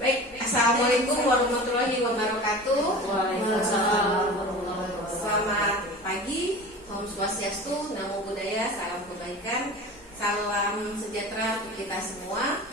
Baik, Assalamualaikum warahmatullahi wabarakatuh. Waalaikumsalam warahmatullahi wabarakatuh. Selamat pagi, Om Swastiastu, Namo Buddhaya, salam kebaikan, salam sejahtera untuk kita semua.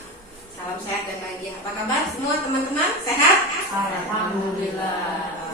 Salam sehat dan bahagia. Apa kabar semua teman-teman? Sehat? Alhamdulillah.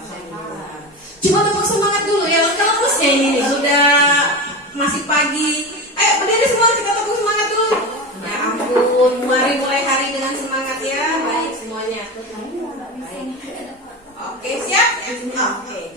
Coba tepuk semangat dulu ya, lemes-lemesnya ini nih. Sudah masih pagi. Ayo berdiri semua, kita tepuk semangat dulu. Ya ampun, mari mulai hari dengan semangat ya. Baik semuanya. Baik. Oke, siap? Oke.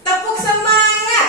Tepuk semangat.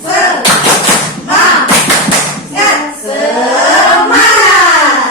Semangat.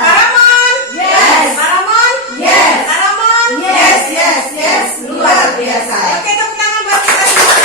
Paramon? Yes. Paramon? Yes. Paramon? Yes. Luar biasa. Oke, tepuk tangan buat kita semua.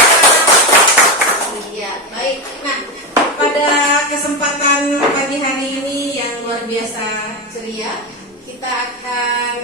Iya, baik. Nah, pada kesempatan pagi hari ini yang luar biasa ceria, kita akan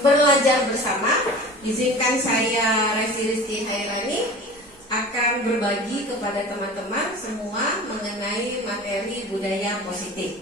belajar bersama. Izinkan saya Resi Rizky Hairani akan berbagi kepada teman-teman semua mengenai materi budaya positif.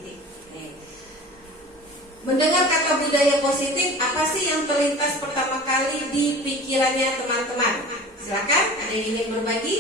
Mendengar kata budaya positif, apa sih yang terlintas pertama kali di pikirannya teman-teman? Silakan, ada yang ingin berbagi?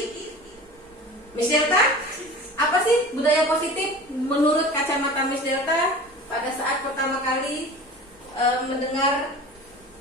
Miss Delta, apa sih budaya positif menurut kacamata Miss Delta pada saat pertama kali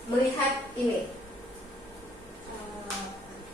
melihat ini?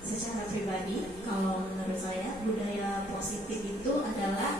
Secara pribadi, kalau menurut saya budaya positif itu adalah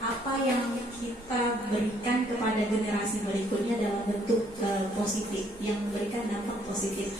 apa yang kita berikan kepada generasi berikutnya dalam bentuk positif, yang memberikan dampak positif.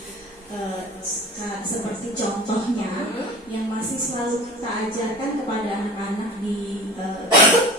Seperti contohnya yang masih selalu kita ajarkan kepada anak-anak di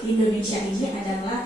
Indonesia ini adalah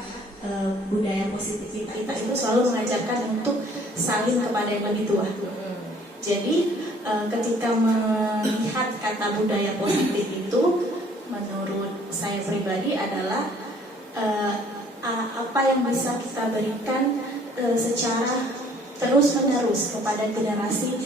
budaya positif kita itu selalu mengajarkan untuk saling kepada yang lebih tua. Jadi ketika melihat kata budaya positif itu, menurut saya pribadi adalah apa yang bisa kita berikan secara terus-menerus kepada generasi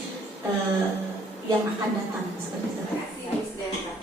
yang akan datang seperti itu.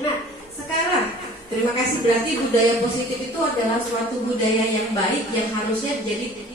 Nah, sekarang terima kasih, berarti budaya positif itu adalah suatu budaya yang baik yang harusnya jadi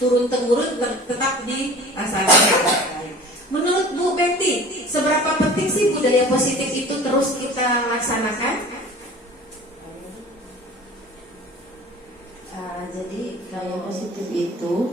turun-temurun tetap dirasakan. Menurut Bu Betty, seberapa penting sih budaya positif itu terus kita laksanakan? Jadi budaya positif itu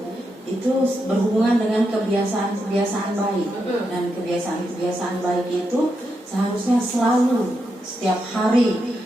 berhubungan dengan kebiasaan-kebiasaan baik, dan kebiasaan-kebiasaan baik itu seharusnya selalu, setiap hari,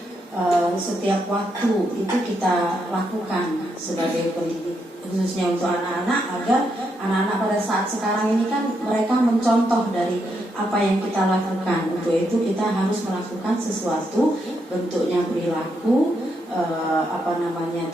setiap waktu itu kita lakukan sebagai pendidik, khususnya untuk anak-anak, agar anak-anak pada saat sekarang ini kan mereka mencontoh dari apa yang kita lakukan. Untuk itu kita harus melakukan sesuatu, bentuknya perilaku,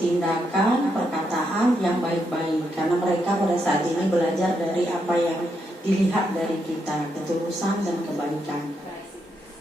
tindakan, perkataan yang baik-baik, karena mereka pada saat ini belajar dari apa yang dilihat dari kita, ketulusan dan kebaikan.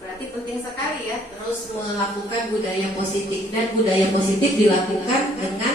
Berarti penting sekali ya terus melakukan budaya positif, dan budaya positif dilakukan dengan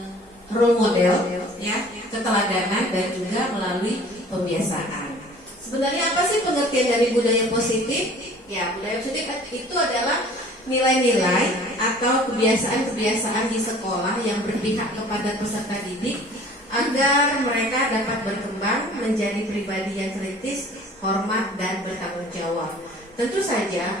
role model, ya, keteladanan, dan juga melalui pembiasaan. Sebenarnya apa sih pengertian dari budaya positif? Ya, budaya positif itu adalah nilai-nilai atau kebiasaan-kebiasaan di sekolah yang berpihak kepada peserta didik agar mereka dapat berkembang menjadi pribadi yang kritis, hormat, dan bertanggung jawab. Tentu saja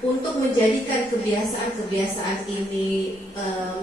untuk menjadikan kebiasaan-kebiasaan ini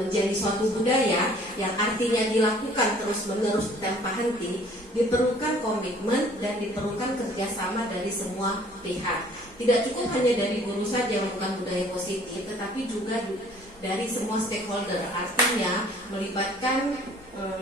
menjadi suatu budaya yang artinya dilakukan terus-menerus tanpa henti, diperlukan komitmen dan diperlukan kerjasama dari semua pihak. Tidak cukup hanya dari guru saja melakukan budaya positif, tetapi juga dari semua stakeholder. Artinya melibatkan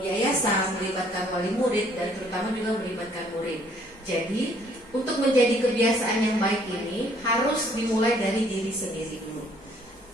yayasan, melibatkan wali murid, dan terutama juga melibatkan murid. Jadi untuk menjadi kebiasaan yang baik ini harus dimulai dari diri sendiri dulu.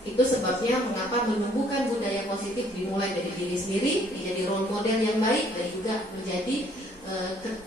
Itu sebabnya mengapa menumbuhkan budaya positif dimulai dari diri sendiri, menjadi role model yang baik, dan juga menjadi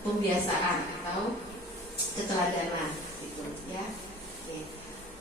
pembiasaan atau keteladanan, gitu ya.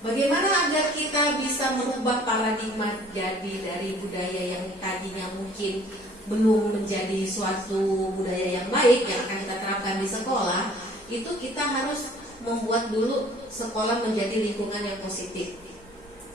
Bagaimana agar kita bisa merubah paradigma jadi dari budaya yang tadinya mungkin belum menjadi suatu budaya yang baik yang akan kita terapkan di sekolah, itu kita harus membuat dulu sekolah menjadi lingkungan yang positif.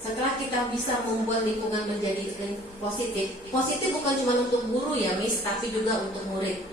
Setelah kita bisa membuat lingkungan menjadi positif, positif bukan cuma untuk guru ya Miss, tapi juga untuk murid.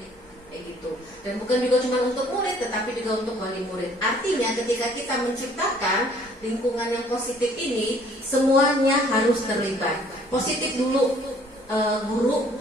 kayak gitu. Dan bukan juga cuma untuk murid, tetapi juga untuk wali murid. Artinya ketika kita menciptakan lingkungan yang positif ini, semuanya harus terlibat. Positif dulu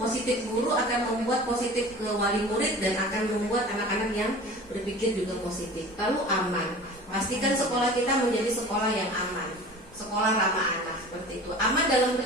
positif guru akan membuat positif ke wali murid dan akan membuat anak-anak yang berpikir juga positif. Lalu aman, pastikan sekolah kita menjadi sekolah yang aman, sekolah ramah anak seperti itu. Aman dalam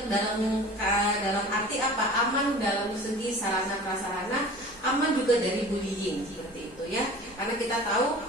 arti apa? Aman dalam segi sarana prasarana, aman juga dari bullying seperti itu ya. Karena kita tahu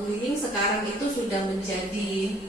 bullying sekarang itu sudah menjadi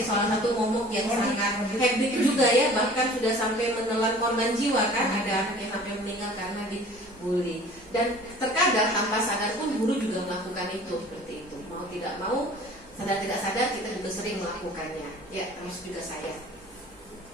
salah satu momok yang sangat habit juga ya, bahkan sudah sampai menelan korban jiwa kan, ada anak yang sampai meninggal karena dibully. Dan terkadang tanpa sadar pun guru juga melakukan itu seperti itu. Mau tidak mau, sadar tidak sadar kita juga sering melakukannya. Ya, termasuk juga saya.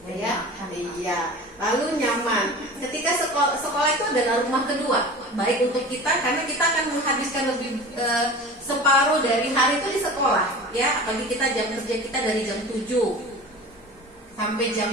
Ya, iya. Lalu nyaman. Ketika sekolah itu adalah rumah kedua, baik untuk kita karena kita akan menghabiskan lebih separuh dari hari itu di sekolah, ya. Apalagi kita jam kerja kita dari jam 7 sampai jam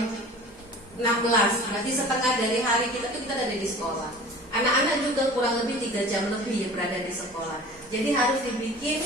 16. Berarti setengah dari hari kita ada di sekolah. Anak-anak juga kurang lebih 3 jam lebih berada di sekolah. Jadi harus dibikin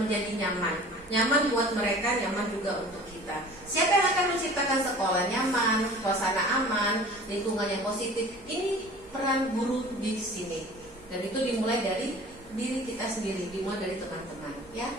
menjadi nyaman. Nyaman buat mereka, nyaman juga untuk kita. Siapa yang akan menciptakan sekolah nyaman, suasana aman, lingkungan yang positif? Ini peran guru di sini. Dan itu dimulai dari diri kita sendiri, dimulai dari teman-teman, ya.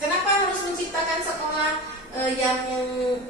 Kenapa harus menciptakan sekolah yang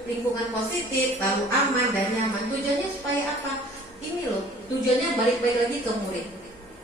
lingkungan positif, lalu aman dan nyaman? Tujuannya supaya apa? Ini loh, tujuannya balik-balik lagi ke murid,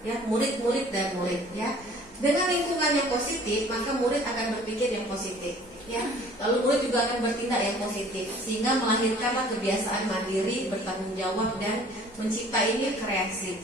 ya, murid dan murid, ya. Dengan lingkungan yang positif, maka murid akan berpikir yang positif, ya. Lalu murid juga akan bertindak yang positif, sehingga melahirkanlah kebiasaan mandiri, bertanggung jawab dan mencipta ini kreatif.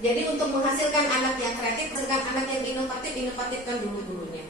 Jadi untuk menghasilkan anak yang kreatif, menghasilkan anak yang inovatif kan dulu-dulunya.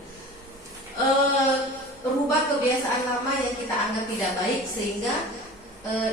Rubah kebiasaan lama yang kita anggap tidak baik, sehingga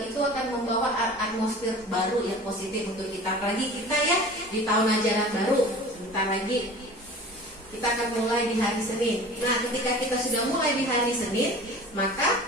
itu akan membawa atmosfer baru yang positif untuk kita. Apalagi kita ya di tahun ajaran baru, sebentar lagi kita akan mulai di hari Senin. Nah, ketika kita sudah mulai di hari Senin, maka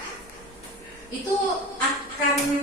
itu akan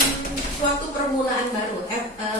suatu permulaan baru,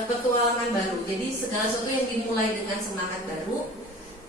petualangan baru. Jadi segala sesuatu yang dimulai dengan semangat baru,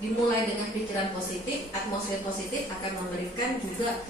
dimulai dengan pikiran positif, atmosfer positif akan memberikan juga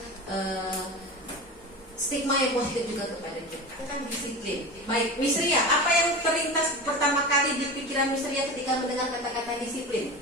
stigma yang positif juga kepada kita. Kan disiplin. Baik, Miss Ria, apa yang terlintas pertama kali di pikiran Miss Ria ketika mendengar kata-kata disiplin?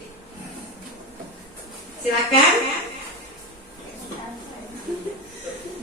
Silakan.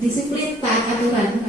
Disiplin, taat aturan.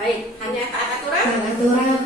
Baik, hanya taat aturan? Taat aturan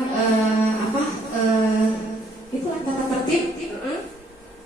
itu tata tertib.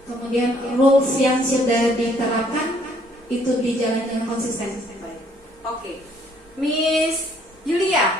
Kemudian rules yang sudah diterapkan itu dijalani dengan konsisten. Oke. Miss Yulia,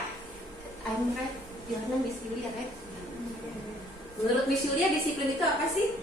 I'm right, bilangnya Miss Yulia kan? Menurut Miss Yulia disiplin itu apa sih?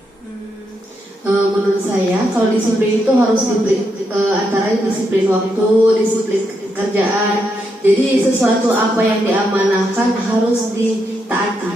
Menurut saya kalau disiplin itu harus disiplin antara disiplin waktu, disiplin kerjaan. Jadi sesuatu apa yang diamanahkan harus ditaati.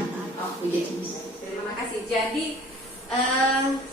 Terima kasih. Jadi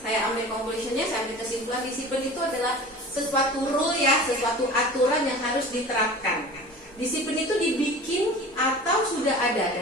saya ambil conclusionnya, saya ambil kesimpulan disiplin itu adalah sesuatu rule ya, sesuatu aturan yang harus diterapkan. Disiplin itu dibikin atau sudah ada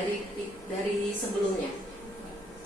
dari sebelumnya.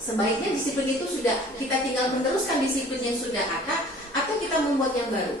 Sebaiknya disiplin itu sudah kita tinggal meneruskan disiplin yang sudah ada atau kita membuat yang baru.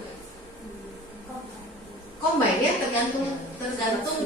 Combine ya, tergantung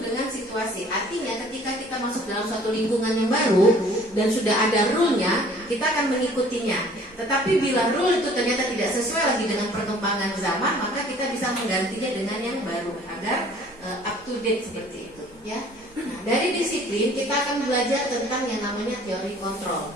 dengan situasi. Artinya ketika kita masuk dalam suatu lingkungan yang baru dan sudah ada rule-nya, kita akan mengikutinya. Tetapi bila rule itu ternyata tidak sesuai lagi dengan perkembangan zaman, maka kita bisa menggantinya dengan yang baru agar up to date seperti itu, ya. Nah, dari disiplin kita akan belajar tentang yang namanya teori kontrol.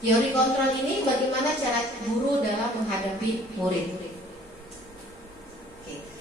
Teori kontrol ini bagaimana cara guru dalam menghadapi murid.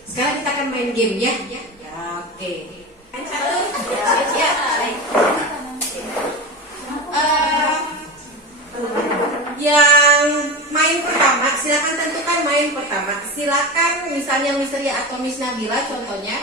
Sekarang kita akan main game ya. Oke. Ya, baik. Yang main pertama, silakan tentukan main pertama. Silakan misalnya Miss Ria atau Miss Nabila contohnya.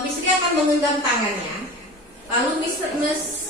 Miss Ria akan menggenggam tangannya. Lalu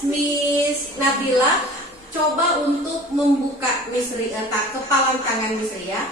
Miss Nabila coba untuk membuka Miss Ria, kepalan tangan Miss Ria.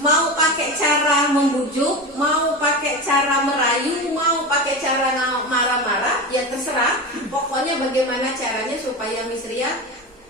Mau pakai cara membujuk, mau pakai cara merayu, mau pakai cara marah-marah, ya terserah. Pokoknya bagaimana caranya supaya Miss Ria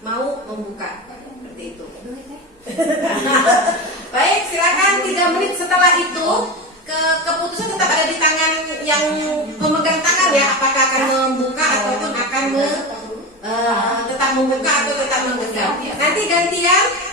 mau membuka. Seperti itu. Baik, silakan 3 menit setelah itu keputusan tetap ada di tangan yang pemegang tangan ya, apakah akan membuka ataupun akan tetap membuka atau tetap menggenggam.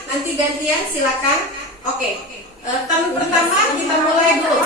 Nanti gantian silakan. Oke. Tahun pertama kita mulai dulu.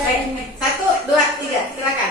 Baik, 1, 2, 3, silakan.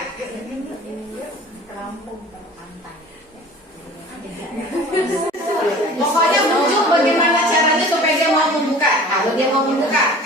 Pokoknya muncul bagaimana caranya supaya dia mau membuka. Kalau dia mau membuka,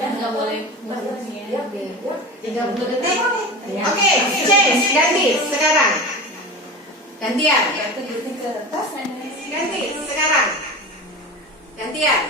Kan nggak boleh 30 detik. Oke, change, ganti sekarang. Gantian. Ganti sekarang. Gantian.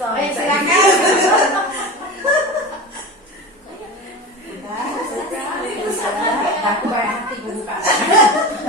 Baik, silakan.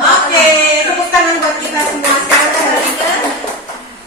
Oke, tepuk tangan buat kita semua. Sekarang kembali ke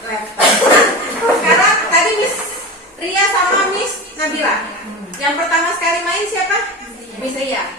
laptop. Sekarang tadi Miss Ria sama Miss Nabila. Yang pertama sekali main siapa? Miss Ria.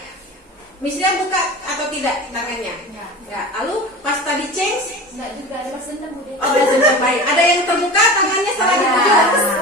Miss Ria buka atau tidak tangannya? Enggak. Lalu pas tadi change? nggak juga ada pas dendam Bu. Oh, sudah baik. Ada yang terbuka tangannya setelah dibuka?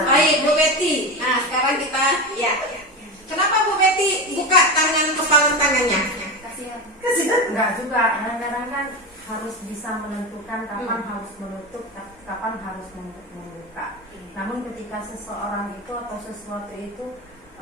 Baik, Bu Betty. Nah, sekarang kita ya. Kenapa Bu Betty buka kepala tangannya? Enggak juga, kadang-kadang kan harus bisa menentukan kapan harus menutup, kapan harus membuka. Namun ketika seseorang itu atau sesuatu itu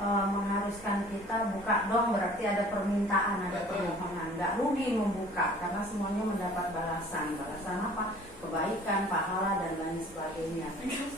mengharuskan kita buka dong, berarti ada permintaan, ada permohonan. Nggak rugi membuka karena semuanya mendapat balasan. Balasan apa? Kebaikan, pahala dan lain sebagainya.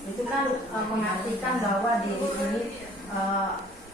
Itu kan mengartikan bahwa diri ini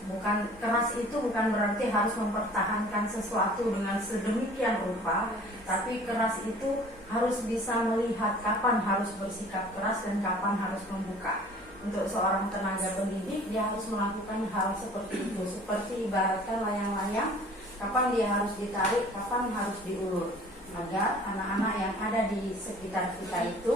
bukan keras, itu bukan berarti harus mempertahankan sesuatu dengan sedemikian rupa, tapi keras itu harus bisa melihat kapan harus bersikap keras dan kapan harus membuka. Untuk seorang tenaga pendidik, dia harus melakukan hal seperti itu, seperti ibaratkan layang-layang, kapan dia harus ditarik, kapan harus diulur, agar anak-anak yang ada di sekitar kita itu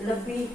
lebih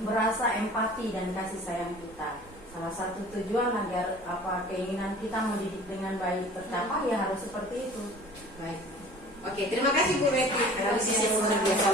merasa empati dan kasih sayang kita. Salah satu tujuan agar keinginan kita mendidik dengan baik tercapai ya harus seperti itu. Baik. Oke, terima kasih Bu Betty. Analisis yang luar biasa.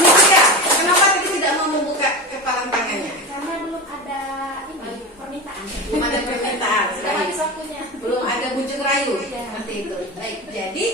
Mikia, kenapa tadi tidak mau membuka kepala tangannya? Karena belum ada permintaan. Belum ada permintaan. Sudah habis waktunya. Belum ada bujuk rayu. Seperti itu. Baik. Jadi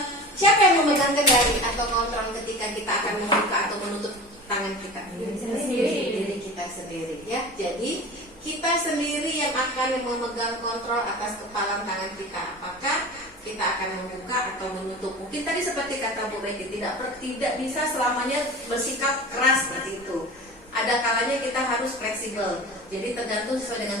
siapa yang memegang kendali atau kontrol ketika kita akan membuka atau menutup tangan kita? Diri kita sendiri ya. Jadi kita sendiri yang akan memegang kontrol atas kepala tangan kita. Apakah kita akan membuka atau menutup? Mungkin tadi seperti kata Bu Betty, tidak bisa selamanya bersikap keras seperti itu. Ada kalanya kita harus fleksibel. Jadi tergantung sesuai dengan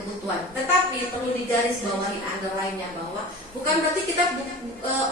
kebutuhan. Tetapi perlu digarisbawahi underline-nya bahwa bukan berarti kita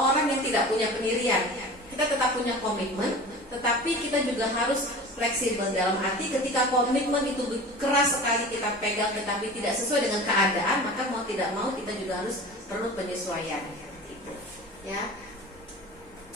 orang yang tidak punya pendirian. Kita tetap punya komitmen, tetapi kita juga harus fleksibel dalam arti ketika komitmen itu keras sekali kita pegang tetapi tidak sesuai dengan keadaan, maka mau tidak mau kita juga harus perlu penyesuaian. Gitu. Ya.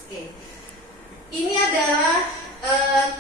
Oke. Ini adalah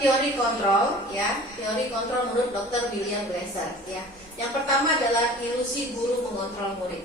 teori kontrol, ya. Teori kontrol menurut Dr. William Glasser, ya. Yang pertama adalah ilusi guru mengontrol murid.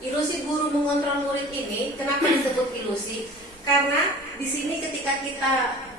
Ilusi guru mengontrol murid ini kenapa disebut ilusi? Karena di sini ketika kita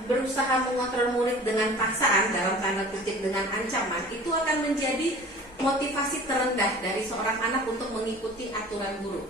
berusaha mengontrol murid dengan paksaan, dalam tanda kutip dengan ancaman, itu akan menjadi motivasi terendah dari seorang anak untuk mengikuti aturan guru.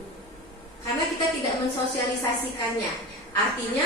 Karena kita tidak mensosialisasikannya. Artinya,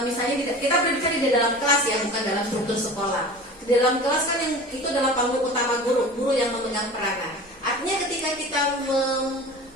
misalnya kita berbicara di dalam kelas ya, bukan dalam struktur sekolah. Di dalam kelas kan yang itu adalah panggung utama guru yang memegang peranan. Artinya ketika kita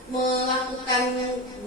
melakukan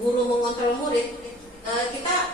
guru mengontrol murid, kita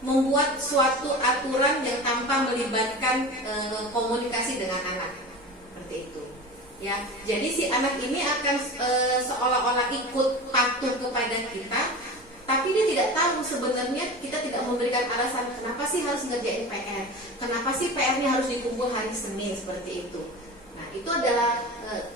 membuat suatu aturan yang tanpa melibatkan komunikasi dengan anak, seperti itu. Ya, jadi si anak ini akan seolah-olah ikut patuh kepada kita, tapi dia tidak tahu sebenarnya kita tidak memberikan alasan kenapa sih harus ngerjain PR, kenapa sih PR-nya harus dikumpul hari Senin seperti itu. Nah, itu adalah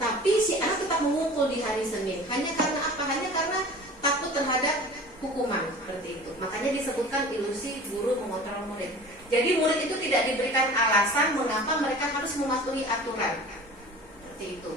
tapi si anak tetap mengumpul di hari Senin. Hanya karena apa? Hanya karena takut terhadap hukuman, seperti itu. Makanya disebutkan ilusi guru mengontrol murid. Jadi murid itu tidak diberikan alasan mengapa mereka harus mematuhi aturan, seperti itu.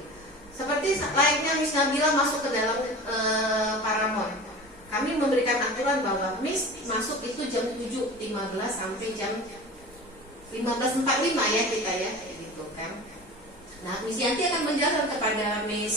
Seperti layaknya Miss Nabila masuk ke dalam Paramount. Kami memberikan aturan bahwa Miss masuk itu jam 7.15 sampai jam 15.45 ya kita ya, kayak gitu kan. Nah, Miss Yanti akan menjelaskan kepada Miss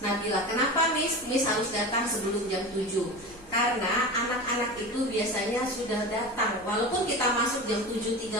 Nabila, kenapa Miss harus datang sebelum jam 7? Karena anak-anak itu biasanya sudah datang, walaupun kita masuk jam 7.30,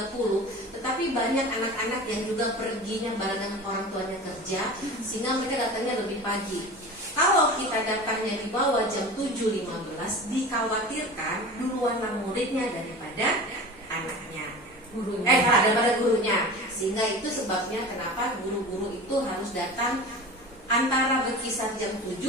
tetapi banyak anak-anak yang juga perginya barengan orang tuanya kerja, sehingga mereka datangnya lebih pagi. Kalau kita datangnya di bawah jam 7.15, dikhawatirkan duluanlah muridnya daripada anaknya, daripada gurunya. Sehingga itu sebabnya kenapa guru-guru itu harus datang antara berkisar jam 7,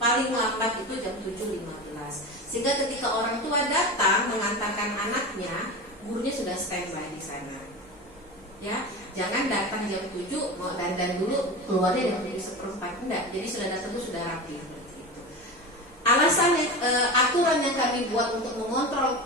paling lambat itu jam 7.15. Sehingga ketika orang tua datang mengantarkan anaknya, gurunya sudah standby di sana. Ya, jangan datang jam 7 mau dandan dulu, keluarnya jam 7:45, enggak. Jadi sudah datang itu sudah rapi seperti itu. Alasan aturan yang kami buat untuk mengontrol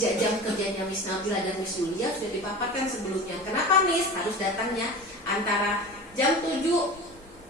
jam kerjanya Miss Nabila dan Miss Yulia sudah dipaparkan sebelumnya. Kenapa Miss harus datangnya antara jam 7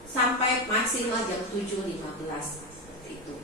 sampai maksimal jam 7.15 seperti itu.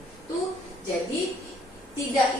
Jadi tidak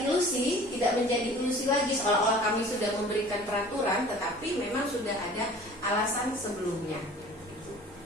menjadi ilusi lagi seolah-olah kami sudah memberikan peraturan, tetapi memang sudah ada alasan sebelumnya.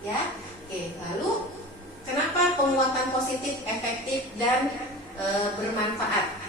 Ya, oke. Lalu kenapa penguatan positif, efektif dan bermanfaat?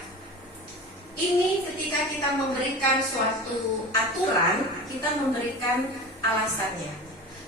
Ini ketika kita memberikan suatu aturan, kita memberikan alasannya.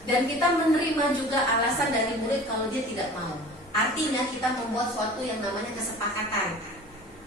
Dan kita menerima juga alasan dari murid kalau dia tidak mau. Artinya kita membuat suatu yang namanya kesepakatan.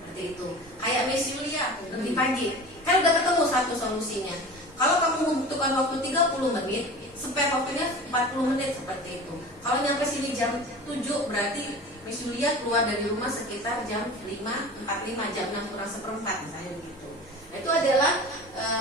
Seperti itu. Kayak Miss Yulia, lebih pagi. Kan udah ketemu satu solusinya. Kalau kamu membutuhkan waktu 30 menit, spare waktunya 40 menit seperti itu. Kalau nyampe sini jam 7, berarti Miss Yulia keluar dari rumah sekitar jam 5.45, jam 6:kurang 1/4 misalnya begitu. Nah, itu adalah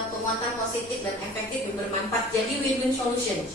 penguatan positif dan efektif yang bermanfaat. Jadi win-win solution.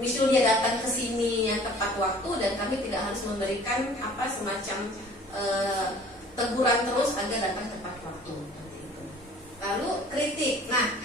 Miss Yulia datang ke sini yang tepat waktu dan kami tidak harus memberikan semacam teguran terus agar datang tepat waktu. Lalu kritik. Nah,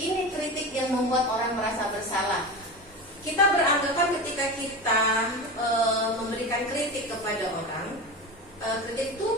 ini kritik yang membuat orang merasa bersalah. Kita beranggapan ketika kita memberikan kritik kepada orang, kritik itu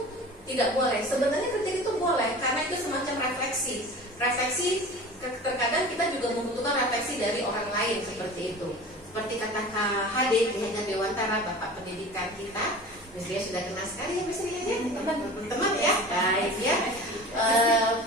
tidak boleh. Sebenarnya kritik itu boleh karena itu semacam refleksi. Refleksi terkadang kita juga membutuhkan refleksi dari orang lain seperti itu. Seperti kata Kak Hade, Hajar Dewantara, Bapak Pendidikan kita, dia sudah kenal sekali ya, misalnya aja teman-teman ya, baik ya,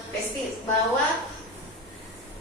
pasti bahwa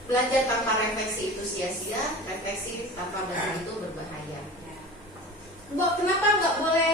belajar tanpa refleksi itu sia-sia, refleksi tanpa belajar itu berbahaya. Kenapa nggak boleh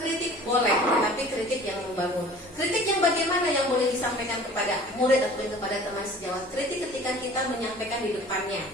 kritik? Boleh, tapi kritik yang membangun. Kritik yang bagaimana yang boleh disampaikan kepada murid atau kepada teman sejawat? Kritik ketika kita menyampaikan di depannya,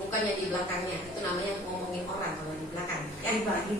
bukannya di belakangnya. Itu namanya ngomongin orang kalau di belakang. Ya,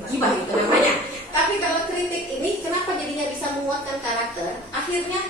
gibah itu namanya. Tapi kalau kritik ini, kenapa jadinya bisa menguatkan karakter? Akhirnya,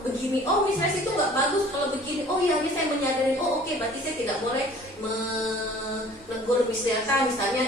begini, misalnya itu nggak bagus kalau begini. Ya, ini saya menyadari. Oke, berarti saya tidak boleh menegur Miss Delta misalnya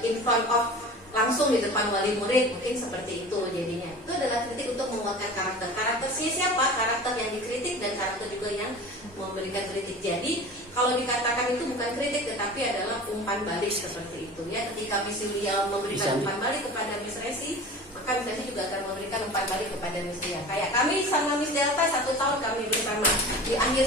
in front of langsung di depan wali murid, mungkin seperti itu jadinya. Itu adalah kritik untuk menguatkan karakter. Karakter siapa? Karakter yang dikritik dan karakter juga yang memberikan kritik. Jadi kalau dikatakan itu bukan kritik tetapi adalah umpan balik seperti itu ya. Ketika Miss Yulia memberikan umpan balik kepada Miss Resi, maka Miss Resi juga akan memberikan umpan balik kepada Miss Lia. Kayak kami sama Miss Delta 1 tahun kami bersama. Di akhir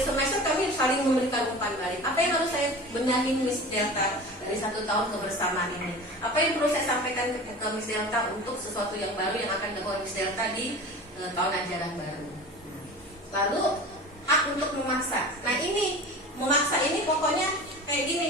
semester kami saling memberikan umpan balik. Apa yang harus saya benahi Miss Delta dari 1 tahun kebersamaan ini? Apa yang perlu saya sampaikan ke Miss Delta untuk sesuatu yang baru yang akan dilakukan Miss Delta di tahun ajaran baru? Lalu hak untuk memaksa. Nah ini memaksa ini pokoknya kayak gini,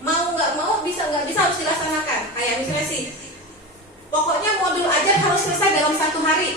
mau nggak mau bisa nggak bisa harus dilaksanakan. Kayak misalnya sih, pokoknya modul ajar harus selesai dalam 1 hari.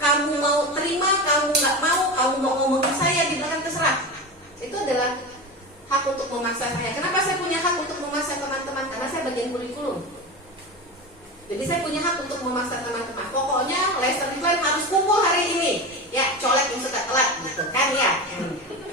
Kamu mau terima, kamu nggak mau, kamu mau ngomongin saya di belakang terserah. Itu adalah hak untuk memaksa saya. Kenapa saya punya hak untuk memaksa teman-teman? Karena saya bagian kurikulum. Jadi saya punya hak untuk memaksa teman-teman. Pokoknya lesson plan harus kumpul hari ini. Ya, colek yang suka telat gitu kan ya.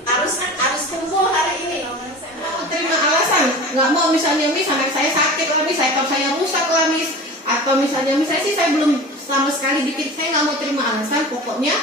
Harus kumpul hari ini. Mau terima alasan, nggak mau misalnya Miss anak saya sakit lah Miss, saya rusak lah Miss, atau misalnya misalnya sih saya belum sama sekali bikin, saya nggak mau terima alasan. Pokoknya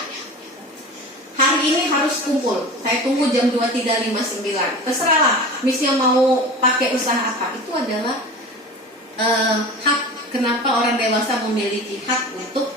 hari ini harus kumpul. Saya tunggu jam 23.59. Terserahlah Missnya mau pakai usaha apa. Itu adalah hak, kenapa orang dewasa memiliki hak untuk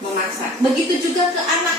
memaksa. Begitu juga ke anak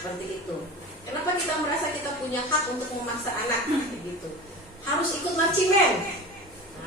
seperti itu. Kenapa kita merasa kita punya hak untuk memaksa anak begitu? Harus ikut marching band.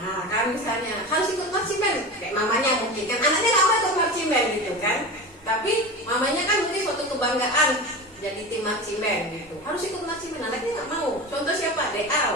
Nah, kan misalnya harus ikut marching band, kayak mamanya mungkin kan anaknya nggak mau ikut marching band gitu kan. Tapi mamanya kan mungkin suatu kebanggaan jadi tim marching band gitu. Harus ikut marching band, anaknya nggak mau. Contoh siapa? Deal.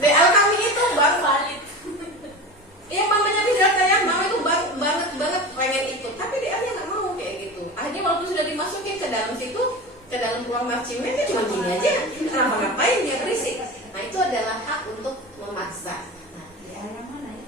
Deal kami itu bang valid. Iya mamanya bisa ya, mama itu banget pengen ikut, tapi Dealnya nggak mau kayak gitu. Akhirnya walaupun sudah dimasukin ke dalam situ, ke dalam ruang marching band, dia cuma gini aja, kenapa ngapain dia berisik. Nah itu adalah hak untuk memaksa. Nah, DA yang mana ya?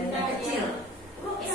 DA kecil. Itu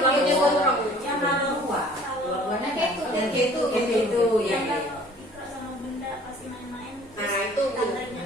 namanya kontrol. Yang mana dua? Dua-duanya Kayak itu ya. Ikra sama benda pasti main-main. Nah itu Standarnya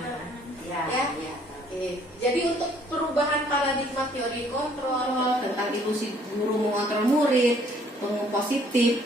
ya. Oke. Jadi untuk perubahan paradigma teori kontrol tentang ilusi guru mengontrol murid, pengu positif,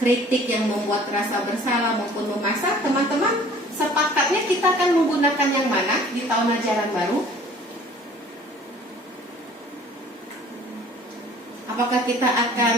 kritik yang membuat rasa bersalah maupun memaksa, teman-teman sepakatnya kita akan menggunakan yang mana di tahun ajaran baru? Apakah kita akan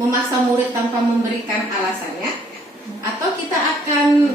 memaksa murid tanpa memberikan alasannya? Atau kita akan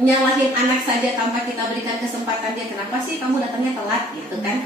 nyalahin anak saja tanpa kita berikan kesempatan dia, kenapa sih kamu datangnya telat gitu kan?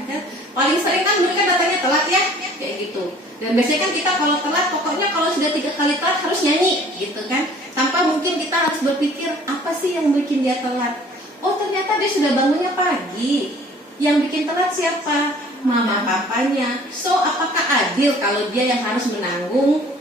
Paling sering kan mereka datangnya telat ya, kayak gitu. Dan biasanya kan kita kalau telat, pokoknya kalau sudah 3 kali telat harus nyanyi gitu kan. Tanpa mungkin kita harus berpikir apa sih yang bikin dia telat. Oh ternyata dia sudah bangunnya pagi. Yang bikin telat siapa? Mama papanya. So apakah adil kalau dia yang harus menanggung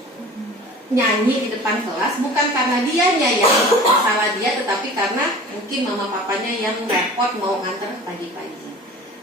nyanyi di depan kelas, bukan karena dianya yang salah dia, tetapi karena mungkin mama papanya yang repot mau nganter pagi-pagi.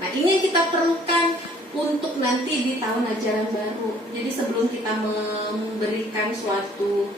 Nah ini yang kita perlukan untuk nanti di tahun ajaran baru. Jadi sebelum kita memberikan suatu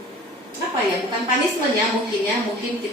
bukan punishment ya, mungkin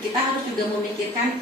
kita harus juga memikirkan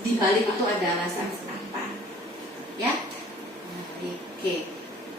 di balik itu ada alasan apa, ya. Oke.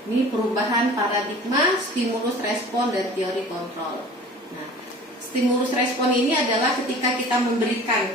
Ini perubahan paradigma, stimulus respon, dan teori kontrol. Nah, stimulus respon ini adalah ketika kita memberikan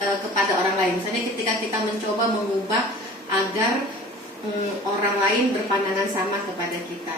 kepada orang lain. Misalnya ketika kita mencoba mengubah agar orang lain berpandangan sama kepada kita.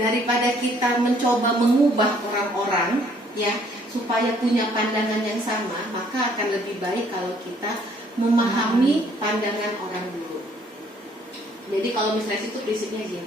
Daripada kita mencoba mengubah orang-orang ya supaya punya pandangan yang sama, maka akan lebih baik kalau kita memahami pandangan orang dulu. Jadi kalau misalnya itu prinsipnya gini,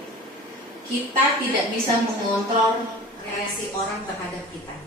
kita tidak bisa mengontrol reaksi orang terhadap kita.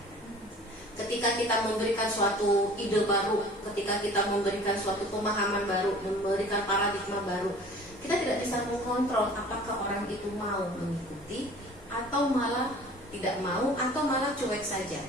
Ketika kita memberikan suatu ide baru, ketika kita memberikan suatu pemahaman baru, memberikan paradigma baru, kita tidak bisa mengontrol apakah orang itu mau mengikuti atau malah tidak mau atau malah cuek saja.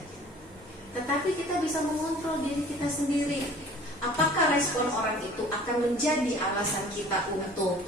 Tetapi kita bisa mengontrol diri kita sendiri. Apakah respon orang itu akan menjadi alasan kita untuk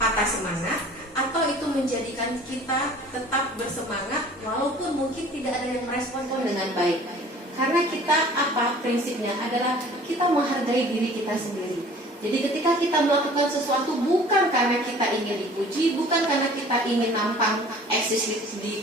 patah semangat, atau itu menjadikan kita tetap bersemangat walaupun mungkin tidak ada yang merespon dengan baik. Karena kita prinsipnya adalah kita menghargai diri kita sendiri. Jadi ketika kita melakukan sesuatu bukan karena kita ingin dipuji, bukan karena kita ingin nampang eksis di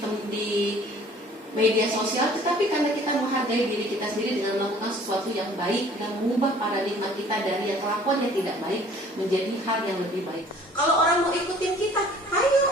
media sosial, tetapi karena kita menghargai diri kita sendiri dengan melakukan sesuatu yang baik dan mengubah paradigma kita dari yang kelakuan yang tidak baik menjadi hal yang lebih baik. Kalau orang mau ikutin kita, ayo.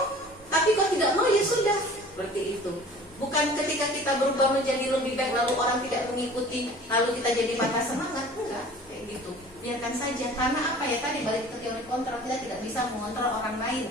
Tapi kalau tidak mau ya sudah, seperti itu. Bukan ketika kita berubah menjadi lebih baik lalu orang tidak mengikuti, lalu kita jadi patah semangat, enggak, kayak gitu. Biarkan saja, karena tadi balik ke teori kontrol, kita tidak bisa mengontrol orang lain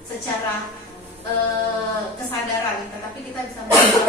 secara kesadaran, tetapi kita bisa mengontrol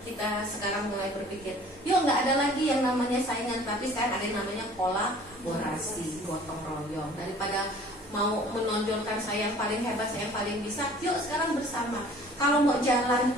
kita sekarang mulai berpikir, yuk nggak ada lagi yang namanya saingan, tapi sekarang ada yang namanya kolaborasi, gotong royong. Daripada mau menonjolkan saya yang paling hebat, saya yang paling bisa, yuk sekarang bersama. Kalau mau jalan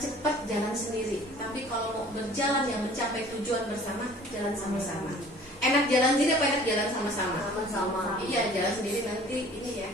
cepat, jalan sendiri. Tapi kalau mau berjalan yang mencapai tujuan bersama, jalan sama-sama. Enak jalan sendiri apa enak jalan sama-sama? Sama-sama. Iya, jalan sendiri nanti ini ya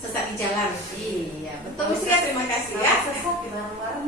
sesat di jalan. Iya, betul. Mesti ya, terima kasih ya. Sesat bareng-bareng.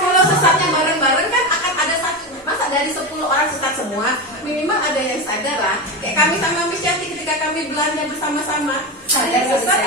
Kalau sesatnya bareng-bareng kan akan ada satu. Masa dari 10 orang sesat semua? Minimal ada yang sadar lah. Kayak kami sama Miss Yanti ketika kami belanja bersama-sama. Ada yang sesat.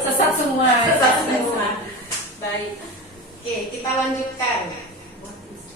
Sesat semua. Sesat semua. Baik. Oke, kita lanjutkan.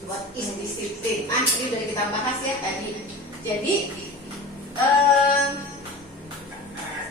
What is disiplin? Ini sudah kita bahas ya tadi. Jadi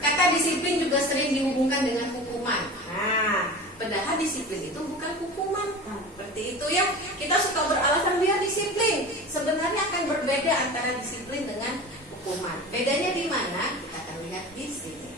kata disiplin juga sering dihubungkan dengan hukuman. Nah, padahal disiplin itu bukan hukuman. Seperti itu ya. Kita suka beralasan biar disiplin. Sebenarnya akan berbeda antara disiplin dengan hukuman. Bedanya di mana? Kita akan lihat di sini.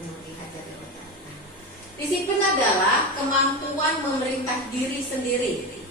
Lihat dari otak. Disiplin adalah kemampuan memerintah diri sendiri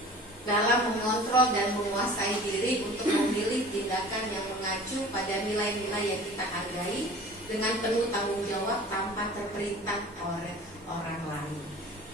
dalam mengontrol dan menguasai diri untuk memilih tindakan yang mengacu pada nilai-nilai yang kita hargai dengan penuh tanggung jawab tanpa terperintah oleh orang lain.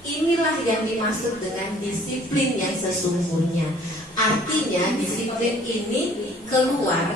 Inilah yang dimaksud dengan disiplin yang sesungguhnya. Artinya disiplin ini keluar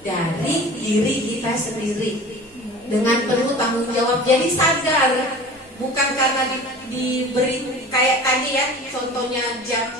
dari diri kita sendiri dengan penuh tanggung jawab. Jadi sadar, bukan karena diberi kayak tadi ya, contohnya jam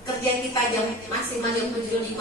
kerja kita jam maksimal jam 7.15,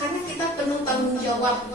karena kita penuh tanggung jawab.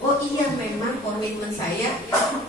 Oh iya, memang komitmen saya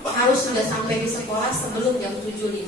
harus sudah sampai di sekolah sebelum jam 7.15.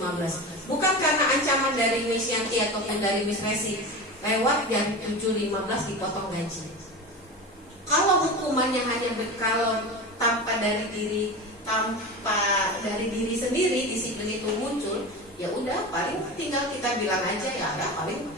Bukan karena ancaman dari Miss Yanti ataupun dari Miss Resi, lewat jam 7.15 dipotong gaji. Kalau hukumannya hanya kalau tanpa dari diri sendiri, disiplin itu muncul, ya udah paling tinggal kita bilang aja ya ada paling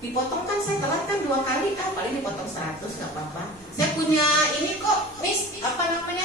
dipotong, kan saya telat kan 2 kali, paling dipotong 100, nggak apa-apa. Saya punya ini kok, Miss, apa namanya?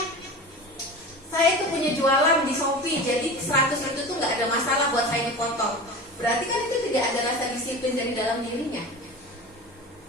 Saya itu punya jualan di Shopee, jadi 100 itu tuh nggak ada masalah buat saya dipotong. Berarti kan itu tidak ada rasa disiplin dari dalam dirinya.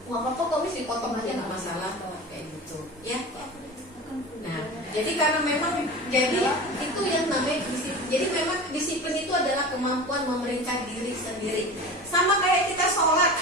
Nggak apa-apa kok, Miss, dipotong aja nggak masalah, kayak gitu, ya. Nah, jadi karena memang jadi itu yang namanya disiplin. Jadi memang disiplin itu adalah kemampuan memerintah diri sendiri. Sama kayak kita sholat,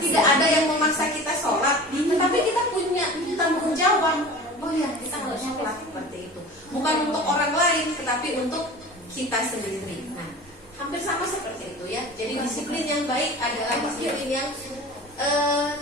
tidak ada yang memaksa kita sholat, tetapi kita punya tanggung jawab. Oh ya, kita harus sholat seperti itu. Bukan untuk orang lain, tetapi untuk kita sendiri. Nah, hampir sama seperti itu ya. Jadi disiplin yang baik adalah disiplin yang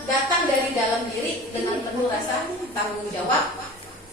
datang dari dalam diri dengan penuh rasa tanggung jawab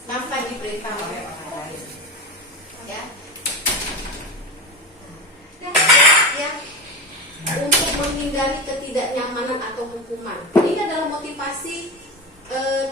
tanpa diperintah oleh orang lain. Ya. Ya. Untuk menghindari ketidaknyamanan atau hukuman. Ini adalah motivasi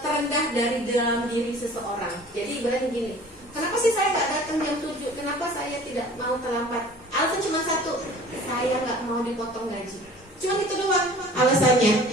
terendah dari dalam diri seseorang. Jadi ibaratnya gini, kenapa sih saya nggak datang jam 7? Kenapa saya tidak mau terlambat? Alasan cuma satu, saya nggak mau dipotong gaji. Cuma itu doang alasannya.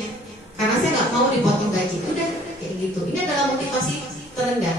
Karena saya nggak mau dipotong gaji. Udah kayak gitu. Ini adalah motivasi terendah.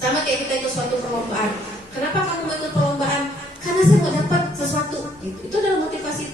Sama kayak kita ikut suatu perlombaan. Kenapa kamu mau ikut perlombaan? Karena saya mau dapat sesuatu. Itu adalah motivasi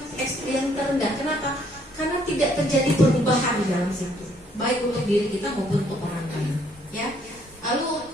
yang terendah. Kenapa? Karena tidak terjadi perubahan di dalam situ, baik untuk diri kita maupun untuk orang lain. Ya. Lalu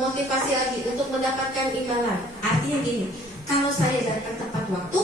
motivasi lagi untuk mendapatkan imbalan. Artinya gini, kalau saya datang tepat waktu,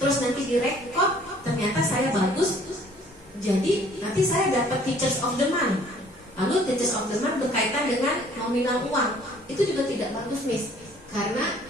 terus nanti direkod, ternyata saya bagus, jadi nanti saya dapat Teachers of the Month. Lalu Teachers of the Month berkaitan dengan nominal uang. Itu juga tidak bagus, Miss, karena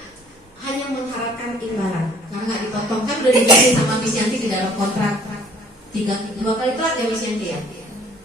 hanya mengharapkan imbalan. Karena nggak dipotong, kan udah dijelasin sama Miss Yanti di dalam kontrak 2 kali telat ya Miss Yanti ya.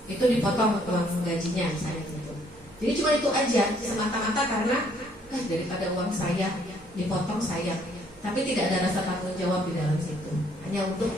Itu dipotong uang gajinya misalnya gitu. Jadi cuma itu aja, semata-mata karena daripada uang saya dipotong saya. Tapi tidak ada rasa tanggung jawab di dalam situ. Hanya untuk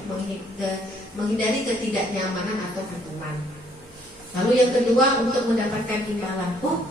menghindari ketidaknyamanan atau hukuman. Lalu yang kedua, untuk mendapatkan imbalan. Oh,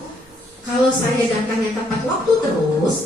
kalau saya datangnya tepat waktu terus,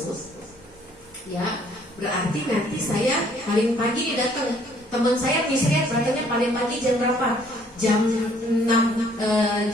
ya berarti nanti saya paling pagi datang. Teman saya misalnya datangnya paling pagi jam berapa? Jam 6:45.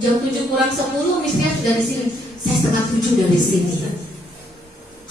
Jam 7 kurang 10 misalnya sudah di sini. Saya 6:30 dari sini.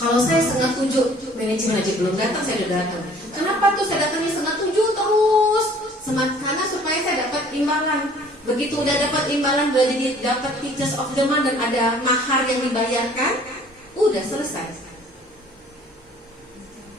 Kalau saya 6:30, manajemen aja belum datang, saya sudah datang. Kenapa tuh saya datangnya 6:30 terus? Karena supaya saya dapat imbalan. Begitu udah dapat imbalan, udah jadi dapat Teachers of the Month dan ada mahar yang dibayarkan, udah selesai.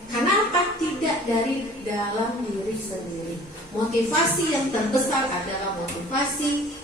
Karena apa? Tidak dari dalam diri sendiri. Motivasi yang terbesar adalah motivasi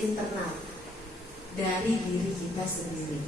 internal dari diri kita sendiri.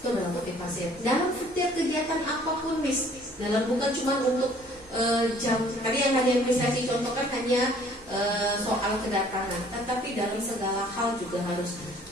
Itu adalah motivasi dalam setiap kegiatan apapun, Miss. Dalam bukan cuma untuk jam tadi yang hanya Miss Resi contohkan hanya soal kedatangan, tetapi dalam segala hal juga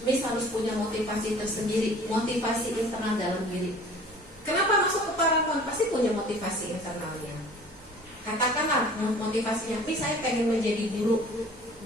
Miss harus punya motivasi tersendiri, motivasi internal dalam diri. Kenapa masuk ke Paragon? Pasti punya motivasi internalnya. Katakanlah motivasinya, Miss saya pengen menjadi guru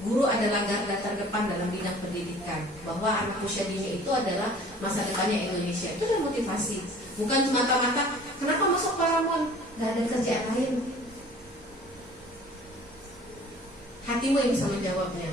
guru adalah garda terdepan dalam bidang pendidikan, bahwa anak usia dini itu adalah masa depannya Indonesia. Itu adalah motivasi, bukan semata-mata kenapa masuk Paramount, nggak ada kerjaan lain. Hatimu yang bisa menjawabnya,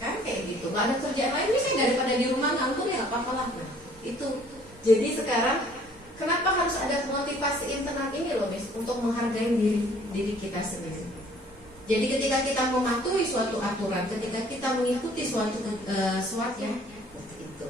kan kayak gitu. Nggak ada kerjaan lain, bisa daripada di rumah nganggur ya nggak apa-apa lah. Nah, itu. Jadi sekarang kenapa harus ada motivasi internal ini loh, Miss, untuk menghargai diri kita sendiri. Jadi ketika kita mematuhi suatu aturan, ketika kita mengikuti suatu ya, itu.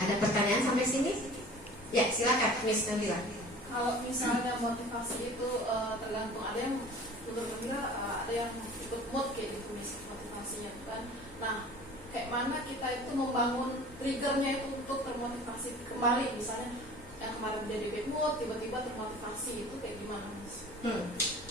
Ada pertanyaan sampai sini? Ya, silakan, Miss Nabila. Kalau misalnya motivasi itu tergantung, ada yang menurut Nabila ada yang ikut mood kayak gitu, Miss, motivasinya kan. Nah, kayak mana kita itu membangun triggernya itu untuk termotivasi kembali, misalnya yang kemarin jadi bad mood tiba-tiba termotivasi, itu kayak gimana, Miss?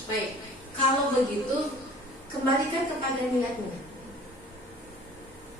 Baik, kalau begitu kembalikan kepada niatnya.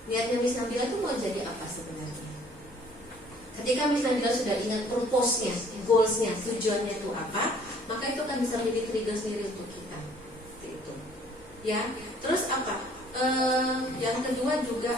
Niatnya Miss Nabila itu mau jadi apa sebenarnya? Ketika Miss Nabila sudah ingat purpose-nya, goals-nya, tujuannya itu apa, maka itu akan bisa menjadi trigger sendiri untuk kita. Itu. Ya, terus apa? Yang kedua juga,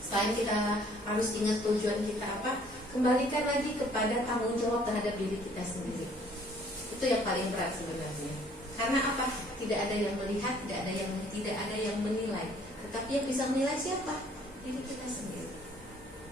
selain kita harus ingat tujuan kita apa, kembalikan lagi kepada tanggung jawab terhadap diri kita sendiri. Itu yang paling berat sebenarnya. Karena apa? Tidak ada yang melihat, tidak ada yang menilai. Tetapi yang bisa menilai siapa? Diri kita sendiri.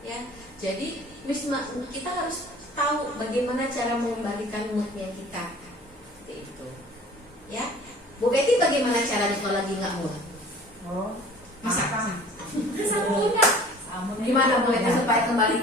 Ya, jadi kita harus tahu bagaimana cara mengembalikan moodnya kita. Seperti itu. Ya, Bu Betty bagaimana caranya kalau lagi nggak mood? Oh, Masak. Gimana Bu Betty supaya kembali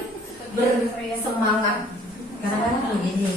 bersemangat? Kadang-kadang begini,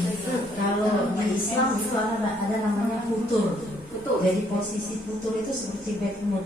kalau di Islam itu ada namanya futur. Jadi posisi futur itu seperti bad mood.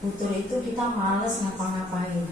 Futur itu kita malas ngapa-ngapain.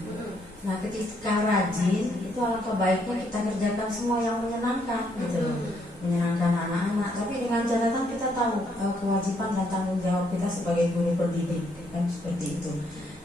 Nah, ketika rajin itu alangkah baiknya kita kerjakan semua yang menyenangkan, gitu, menyenangkan anak-anak. Tapi dengan catatan kita tahu kewajiban dan tanggung jawab kita sebagai guru pendidik, kan seperti itu.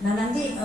Nah, nanti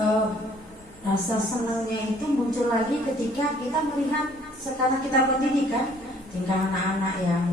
rasa senangnya itu muncul lagi ketika kita melihat sekarang kita pendidik kan, tingkah anak-anak yang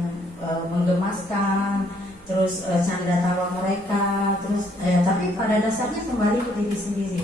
menggemaskan, terus canda tawa mereka, terus tapi pada dasarnya kembali ke diri sendiri.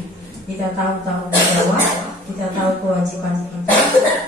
Kita tahu tanggung jawab, kita tahu kewajiban kita.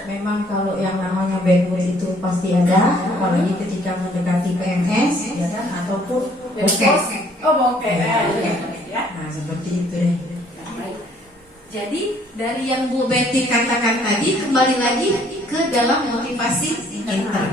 Memang kalau yang namanya bad mood itu pasti ada, apalagi ketika mendekati PMS, ya kan, ataupun bokeh. Oh, bokeh. Nah, seperti itu deh. Jadi dari yang Bu Betty katakan tadi, kembali lagi ke dalam motivasi internal.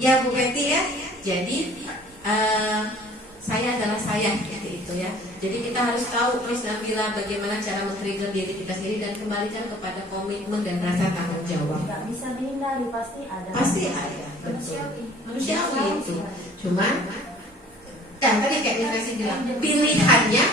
Ya Bu Betty ya. Jadi saya adalah saya, gitu itu ya. Jadi kita harus tahu Miss Nabila bagaimana cara men-trigger diri kita sendiri dan kembalikan kepada komitmen dan rasa tanggung jawab. Gak bisa dihindari, pasti ada. Pasti ada, manusiawi itu. Cuman, tadi kayak Miss Nasi bilang, pilihannya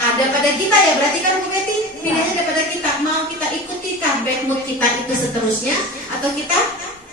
ada pada kita ya, berarti kan Bu Betty, pilihannya ada pada kita. Mau kita ikutikah bad mood kita itu seterusnya, atau kita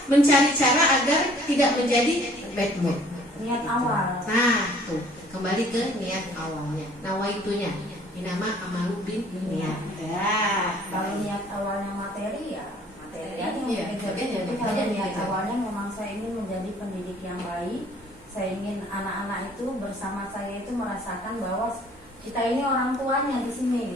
mencari cara agar tidak menjadi bad mood. Niat awal. Nah, tuh kembali ke niat awalnya. Nawaitunya, dinama amalu bin niat. Ya, Kalau niat awalnya materi ya materi aja. Iya, Tapi kalau niat awalnya memang saya ingin menjadi pendidik yang baik. Saya ingin anak-anak itu bersama saya itu merasakan bahwa kita ini orang tuanya di sini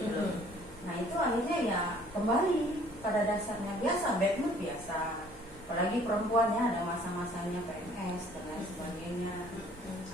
gitu. Nah, itu akhirnya ya kembali pada dasarnya biasa, bad mood biasa. Apalagi perempuan ya, ada masa-masanya PMS dan lain sebagainya.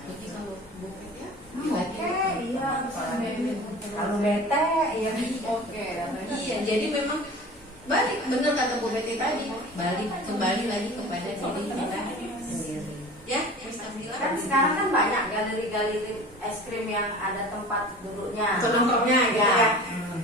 Jadi kalau bukan ya, Oke, iya. Kalau bete, ya Oke, iya. Jadi memang balik, benar kata Bu Betty tadi, balik kembali lagi kepada diri kita sendiri. Ya, Miss Nabila. kan sekarang kan banyak galeri-galeri es krim yang ada tempat duduknya. Nongkrongnya gitu ya.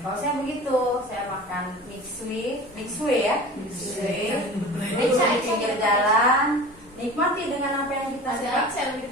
Kalau saya begitu, saya makan mixway ya. Mixway di pinggir jalan, nikmati dengan apa yang kita suka.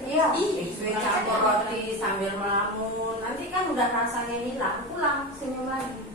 Iya, mixway campur roti sambil melamun. Nanti kan udah rasanya hilang, pulang senyum lagi.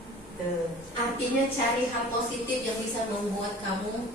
Artinya cari hal positif yang bisa membuat kamu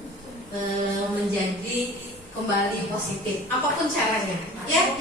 menjadi kembali positif, apapun caranya, ya.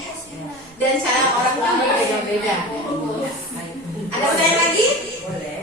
Dan cara orang kan berbeda-beda. Ada pertanyaan lagi? Boleh.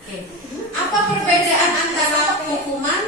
Oke. Apa perbedaan antara hukuman,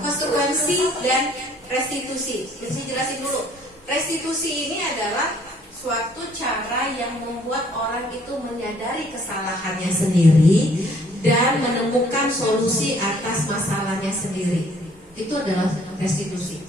konsekuensi, dan restitusi? Jadi jelasin dulu. Restitusi ini adalah suatu cara yang membuat orang itu menyadari kesalahannya sendiri dan menemukan solusi atas masalahnya sendiri. Itu adalah restitusi.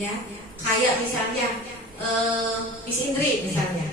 Ya, kayak misalnya Miss Indri misalnya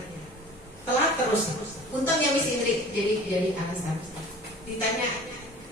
telat terus, untungnya Miss Indri jadi alasan. Ditanya,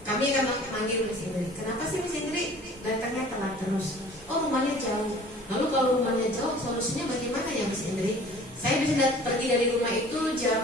kami akan manggil Miss Indri, kenapa sih Miss Indri datangnya telat terus? Oh, rumahnya jauh. Lalu kalau rumahnya jauh, solusinya bagaimana ya Miss Indri? Saya bisa pergi dari rumah itu jam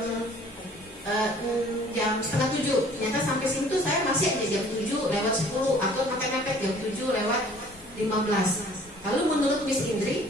6:30. Ternyata sampai situ saya masih ada jam 7:10 atau mepet-mepet jam 7:15. Lalu menurut Miss Indri,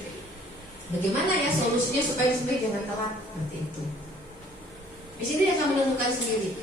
bagaimana ya solusinya supaya Miss Indri jangan telat seperti itu? Miss Indri akan menemukan sendiri,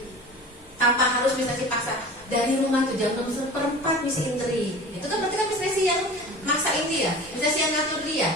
tanpa harus bisa dipaksa. Dari rumah ke jam 6:45 Miss Indri. Itu kan berarti kan Miss Desi yang maksain dia, Miss Desi yang ngatur dia.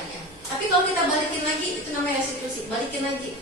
Tapi kalau kita balikin lagi, itu namanya restitusi. Balikin lagi,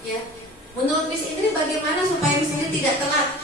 ya. Menurut Miss Indri bagaimana supaya Miss Indri tidak telat?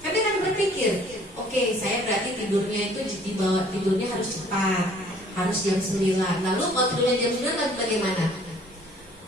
Kan dia kan berpikir, oke, saya berarti tidurnya itu tidurnya harus cepat, harus jam 9. Lalu kalau tidurnya jam 9 lagi bagaimana?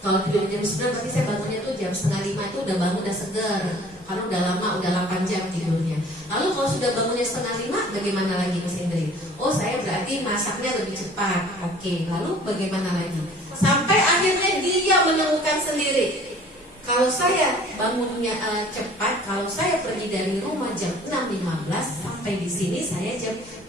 Kalau tidurnya jam 9 berarti saya bangunnya tuh jam 4:30 itu udah bangun, udah segar. Karena udah lama, udah 8 jam tidurnya. Lalu kalau sudah bangunnya 4:30, bagaimana lagi Miss Indri? Oh, saya berarti masaknya lebih cepat. Oke, lalu bagaimana lagi? Sampai akhirnya dia menemukan sendiri. Kalau saya bangunnya cepat, kalau saya pergi dari rumah jam 6:15 sampai di sini saya jam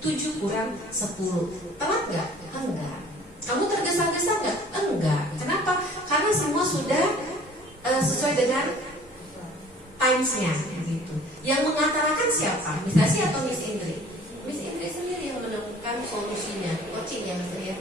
7:50. Telat nggak? Enggak. Kamu tergesa-gesa nggak? Enggak. Kenapa? Karena semua sudah sesuai dengan times-nya gitu. Yang mengatakan siapa? Miss Desi atau Miss Indri? Miss Indri sendiri yang menemukan solusinya. Coaching ya Miss Indri.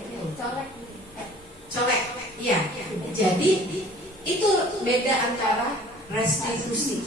Colek. Iya. Jadi itu beda antara restitusi.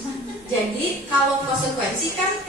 Jadi kalau konsekuensi kan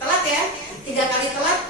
telat ya, 3 kali telat,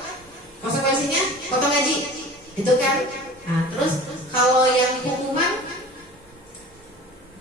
konsekuensinya potong gaji, itu kan. Nah terus kalau yang hukuman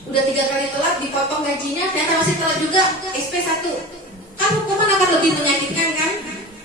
udah 3 kali telat dipotong gajinya, ternyata masih telat juga, SP1. Kan hukuman akan lebih menyakitkan kan?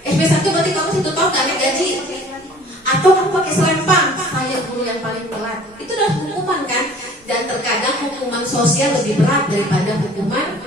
SP1 berarti kamu 1 tahun gak naik gaji. Atau kamu pakai selempang, saya guru yang paling telat. Itu adalah hukuman kan? Dan terkadang hukuman sosial lebih berat daripada hukuman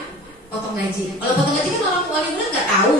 potong gaji. Kalau potong gaji kan orang wali murid nggak tahu.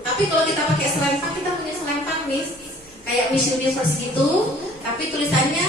Tapi kalau kita pakai selempang, kita punya selempang Miss, kayak Miss Universe gitu. Tapi tulisannya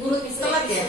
guru telat ya,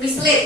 mislead.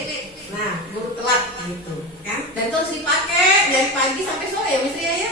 Nah, guru telat gitu kan. Dan terus dipakai dari pagi sampai sore ya Miss Ria ya,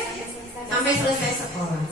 sampai selesai sekolah.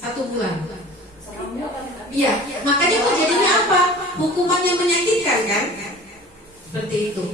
1 bulan. Iya, makanya kok jadinya apa? Hukuman yang menyakitkan kan? Seperti itu.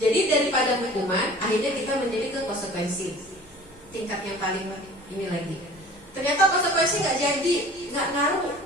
Jadi daripada hukuman, akhirnya kita menjadi ke konsekuensi. Tingkat yang paling ini lagi. Ternyata konsekuensi nggak jadi, nggak ngaruh.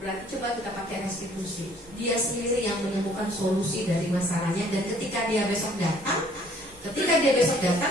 Berarti coba kita pakai restitusi. Dia sendiri yang menemukan solusi dari masalahnya. Dan ketika dia besok datang,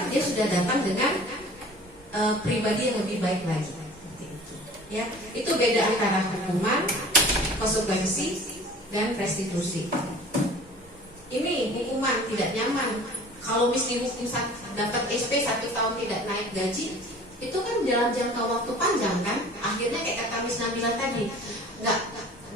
dia sudah datang dengan pribadi yang lebih baik lagi. Ya, itu beda antara hukuman, konsekuensi, dan restitusi. Ini hukuman tidak nyaman. Kalau Miss dihukum dapat SP 1 tahun tidak naik gaji, itu kan dalam jangka waktu panjang kan. Akhirnya kayak kata Miss Nabila tadi, nggak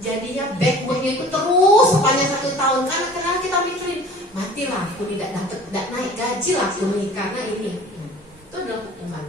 jadinya backwardnya itu terus sepanjang 1 tahun. Karena kita mikirin, matilah aku tidak naik gaji lah aku nih karena ini. Itu adalah hukuman.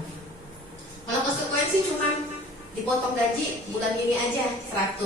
Kalau konsekuensi cuma dipotong gaji bulan ini aja 100,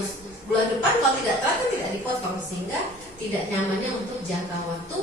bulan depan kalau tidak telat kan tidak dipotong, sehingga tidak nyamannya untuk jangka waktu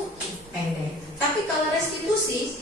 pendek. Tapi kalau restitusi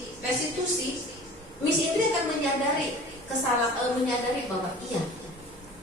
Miss Indri akan menyadari menyadari bahwa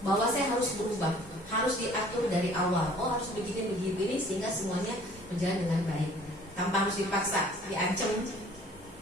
bahwa saya harus berubah, harus diatur dari awal. Oh, harus begini sehingga semuanya berjalan dengan baik, tanpa harus dipaksa, diancam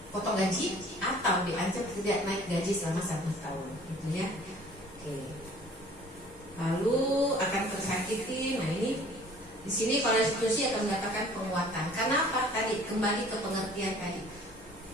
potong gaji atau diancam tidak naik gaji selama 1 tahun, gitu ya. Oke. Lalu akan tersakiti. Nah ini di sini kalau restitusi akan mengatakan penguatan. Kenapa? Tadi kembali ke pengertian tadi.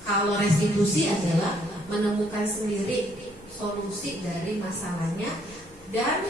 Kalau restitusi adalah menemukan sendiri solusi dari masalahnya dan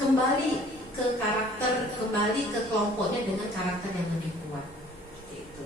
kembali ke karakter, kembali ke kelompoknya dengan karakter yang lebih kuat. Seperti itu.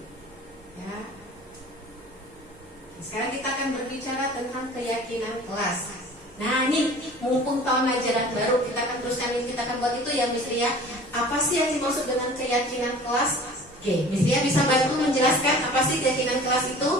Ya. Sekarang kita akan berbicara tentang keyakinan kelas. Nah ini mumpung tahun ajaran baru, kita akan teruskan ini, kita akan buat itu ya Miss Ria, apa sih yang dimaksud dengan keyakinan kelas? Oke, Miss Lia bisa bantu menjelaskan apa sih keyakinan kelas itu?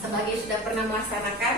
Sebagai sudah pernah melaksanakan.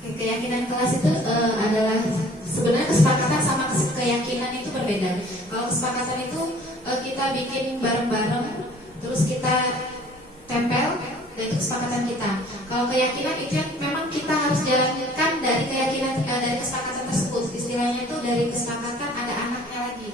Keyakinan kelas itu adalah sebenarnya kesepakatan sama keyakinan itu berbeda. Kalau kesepakatan itu kita bikin bareng-bareng, terus kita tempel, dan itu kesepakatan kita. Kalau keyakinan itu yang memang kita harus jalankan dari keyakinan dari kesepakatan tersebut. Istilahnya itu dari kesepakatan ada anaknya lagi.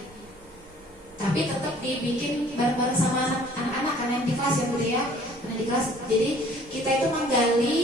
Tapi tetap dibikin bareng-bareng sama anak-anak karena yang di kelas ya Bu ya, karena di kelas. Jadi kita itu menggali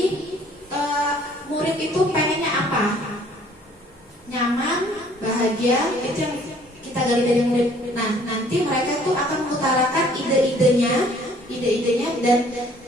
murid itu pengennya apa, nyaman, bahagia, itu yang kita gali dari murid. Nah nanti mereka itu akan mengutarakan ide-idenya dan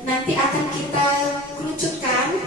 nanti akan kita kerucutkan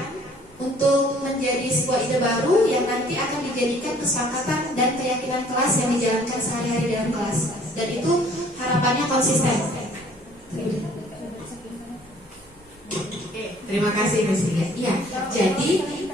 untuk menjadi sebuah ide baru yang nanti akan dijadikan kesepakatan dan keyakinan kelas yang dijalankan sehari-hari dalam kelas. Dan itu harapannya konsisten. Terima kasih Miss Lia. Iya, jadi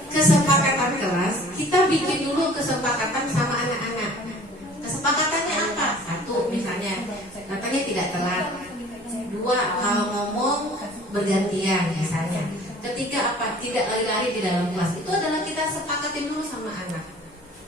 kesepakatan kelas kita bikin dulu kesepakatan sama anak-anak. Kesepakatannya apa? Satu, misalnya datangnya tidak telat. Dua, kalau ngomong bergantian misalnya. Ketiga apa? Tidak lari-lari di dalam kelas. Itu adalah kita sepakatin dulu sama anak.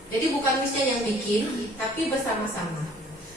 Jadi bukan Miss-nya yang bikin, tapi bersama-sama.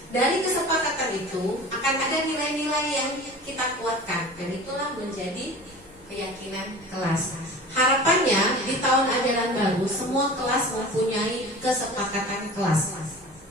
Dari kesepakatan itu akan ada nilai-nilai yang kita kuatkan, dan itulah menjadi keyakinan kelas. Harapannya di tahun ajaran baru semua kelas mempunyai kesepakatan kelas.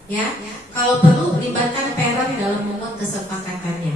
Ya, kalau perlu libatkan parent dalam membuat kesepakatannya.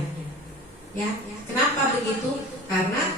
Ya, kenapa begitu? Karena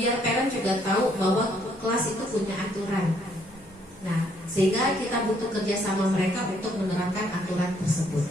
biar parent juga tahu bahwa kelas itu punya aturan. Nah, sehingga kita butuh kerjasama mereka untuk menerapkan aturan tersebut.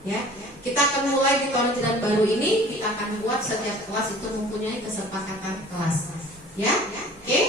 Ya, kita akan mulai di tahun ajaran baru ini, kita akan buat setiap kelas itu mempunyai kesepakatan kelas. Ya, oke?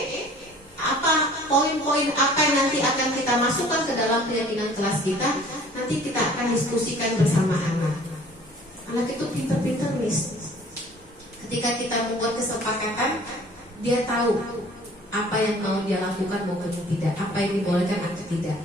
Apa poin-poin apa yang nanti akan kita masukkan ke dalam keyakinan kelas kita? Nanti kita akan diskusikan bersama anak. Anak itu pintar-pintar, Miss. Ketika kita membuat kesepakatan, dia tahu apa yang mau dia lakukan maupun tidak, apa yang dibolehkan atau tidak.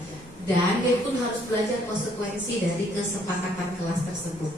Dan dia pun harus belajar konsekuensi dari kesepakatan kelas tersebut.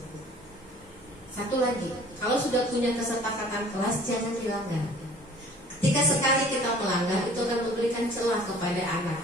Satu lagi, kalau sudah punya kesepakatan kelas, jangan dilanggar. Ketika sekali kita melanggar, itu akan memberikan celah kepada anak.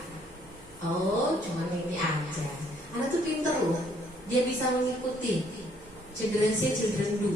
Oh, cuma ini aja. Anak tuh pinter loh, dia bisa mengikuti. Children say, children do.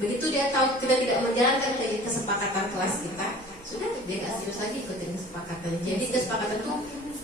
Begitu dia tahu kita tidak menjalankan kesepakatan kelas kita, sudah dia nggak serius lagi ikutin kesepakatan. Jadi kesepakatan itu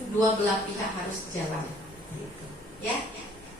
dua belah pihak harus jalan. Ya,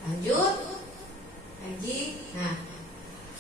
lanjut lagi. Nah,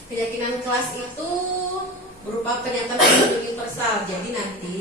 keyakinan kelas itu berupa pernyataan universal. Jadi nanti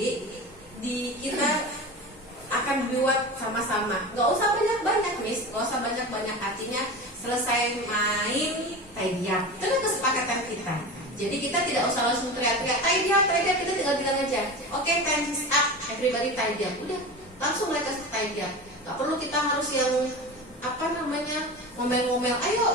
kita akan buat sama-sama. Nggak usah banyak-banyak, Miss. Nggak usah banyak-banyak. Artinya selesai main tidy up. Itu kan kesepakatan kita. Jadi kita tidak usah langsung teriak-teriak tidy up. Kita tinggal bilang aja. Oke, time's up. Everybody tidy up. Udah, langsung mereka tidy up. Nggak perlu kita harus yang ngomel-ngomel. Ayo,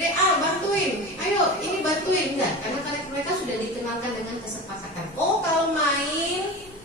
DA bantuin. Ayo, ini bantuin. Enggak, karena mereka sudah dikenalkan dengan kesepakatan. Oh, kalau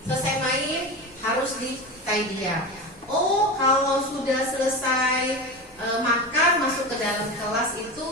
selesai main harus di tidy up. Oh, kalau sudah selesai makan masuk ke dalam kelas itu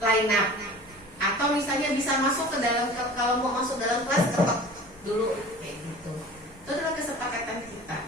line up. Atau misalnya bisa masuk ke dalam, kalau mau masuk dalam kelas ketok dulu kayak gitu. Itu adalah kesepakatan kita.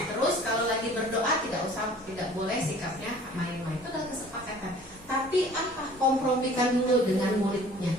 Terus kalau lagi berdoa tidak boleh sikapnya main-main. Itu adalah kesepakatan. Tapi apa? Kompromikan dulu dengan muridnya.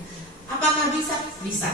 Apakah bisa? Bisa.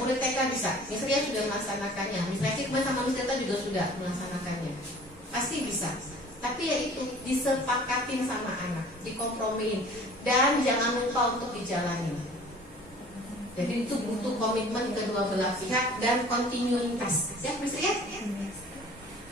Murid TK bisa. Misalnya sudah melaksanakannya. Misalnya Hikmah sama Miss Teta juga sudah melaksanakannya. Pasti bisa. Tapi ya itu disepakatin sama anak, dikompromiin, dan jangan lupa untuk dijalani. Jadi itu butuh komitmen kedua belah pihak dan kontinuitas. Siap, Miss ya?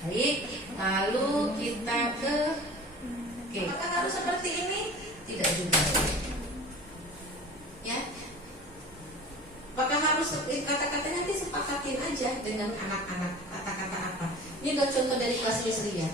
Baik. Lalu kita ke apakah harus seperti ini? Tidak juga. Ya. Apakah harus kata-katanya nanti sepakatin aja dengan anak-anak, kata-kata apa? Ini udah contoh dari kelas Miss Ria.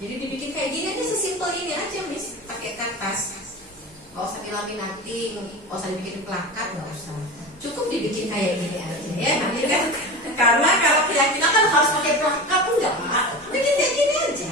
Jadi dibikin kayak gini aja, sesimpel ini aja, Miss. Pakai kertas, nggak usah dilaminating, nggak usah dibikin plakat, nggak usah. Cukup dibikin kayak gini aja, ya. Nanti kan, karena kalau keyakinan kan harus pakai perangkat enggak, bikin kayak gini aja.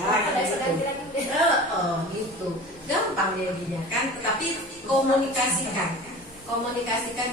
Gitu, gampang jadinya kan. Tetapi komunikasikan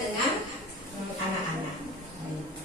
dengan anak-anak.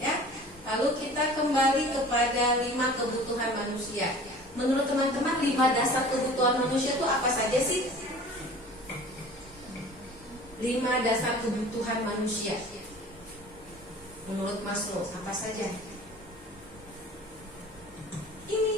Ya, lalu kita kembali kepada 5 kebutuhan manusia. Menurut teman-teman 5 dasar kebutuhan manusia itu apa saja sih? 5 dasar kebutuhan manusia menurut Maslow apa saja? Ini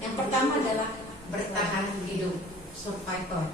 yang pertama adalah bertahan hidup, survival.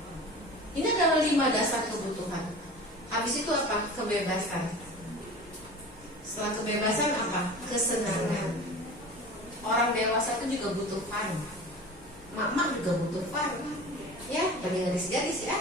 Ini adalah 5 dasar kebutuhan. Habis itu apa? Kebebasan. Setelah kebebasan apa? Kesenangan. Orang dewasa itu juga butuh fun. Mak-mak juga butuh fun. Ya, bagi gadis-gadis ya.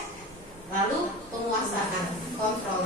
Lalu penguasaan, kontrol.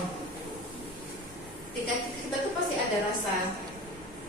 Ketika kita tuh pasti ada rasa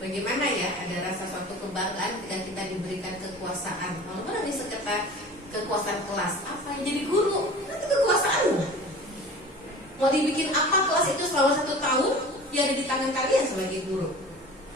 bagaimana ya, ada rasa suatu kebanggaan ketika kita diberikan kekuasaan. Walaupun hanya sekedar kekuasaan kelas, apa yang jadi guru, itu kekuasaan. Mau dibikin apa kelas itu selama 1 tahun, ya ada di tangan kalian sebagai guru.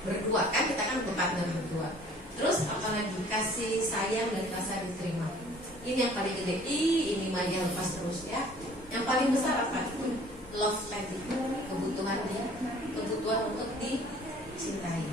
Berdua kan, kita kan berpartner berdua. Terus apalagi kasih sayang dan rasa diterima. Ini yang paling gede. Ini mah yang lepas terus ya. Yang paling besar apa? Love tadi, kebutuhan untuk dicintai.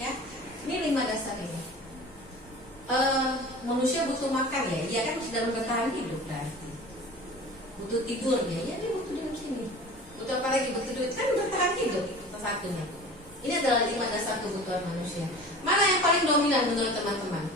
Ya, ini 5 dasar ini. Manusia butuh makan ya, iya kan sudah bertahan hidup berarti. Butuh tidur ya, iya dia butuh di sini. Butuh apa lagi? Butuh duit kan bertahan hidup. Satunya. Ini adalah 5 dasar kebutuhan manusia. Mana yang paling dominan menurut teman-teman?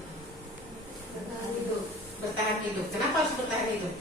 Bertahan hidup. Bertahan hidup. Kenapa harus bertahan hidup?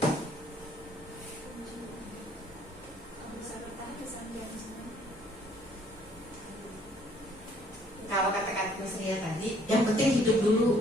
Kalau kata-kata saya tadi, yang penting hidup dulu.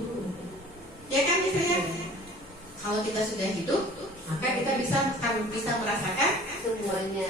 Ya kan gitu ya. Kalau kita sudah hidup, maka kita bisa merasakan semuanya.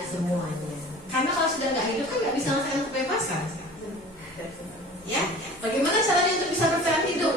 Karena kalau sudah nggak hidup kan nggak bisa merasakan kebebasan. Ya, bagaimana caranya untuk bisa bertahan hidup?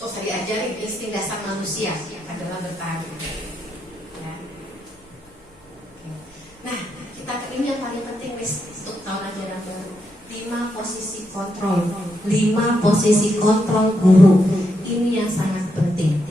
Oh, saya diajarin insting dasar manusia adalah bertahan hidup. Ya. Nah, kita ini yang paling penting untuk tahun ajaran baru. 5 posisi kontrol, 5 posisi kontrol guru. Ini yang sangat penting.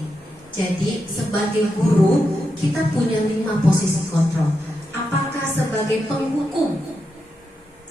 Jadi sebagai guru kita punya 5 posisi kontrol. Apakah sebagai penghukum?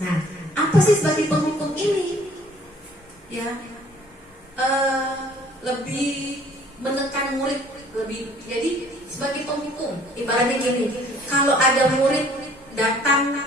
Nah, apa sih sebagai penghukum ini? Ya, lebih menekan murid lebih. Jadi sebagai penghukum, ibaratnya gini, kalau ada murid datang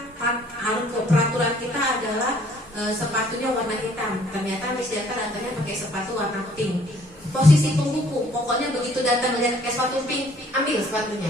harus peraturan kita adalah sepatunya warna hitam. Ternyata Miss Data datangnya pakai sepatu warna pink. Posisi penghukum, pokoknya begitu datang lihat pakai sepatu pink, ambil sepatunya.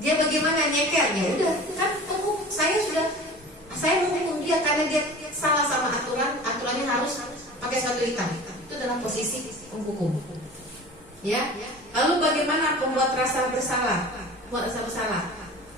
Dia bagaimana nyeker? Ya udah, kan penghukum saya menghukum dia karena dia salah sama aturannya harus pakai sepatu hitam. Itu dalam posisi penghukum. Ya. Lalu bagaimana membuat rasa bersalah?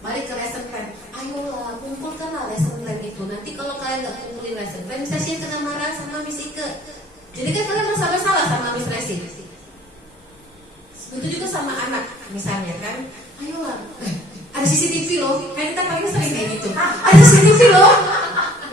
Balik ke lesson plan. Ayolah, kumpulkanlah lesson plan itu. Nanti kalau kalian nggak kumpulin lesson plan, bisa sih kena marah sama Miss Ike. Jadi kan kalian merasa bersalah sama Miss Resi. Itu juga sama anak, misalnya kan. Ayolah, ada CCTV loh. Kan kita paling sering kayak gitu. Ada CCTV loh.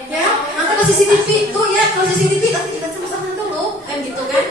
Ya, nanti kalau CCTV tuh ya, kalau CCTV nanti kita sama-sama nonton loh. Kan gitu kan.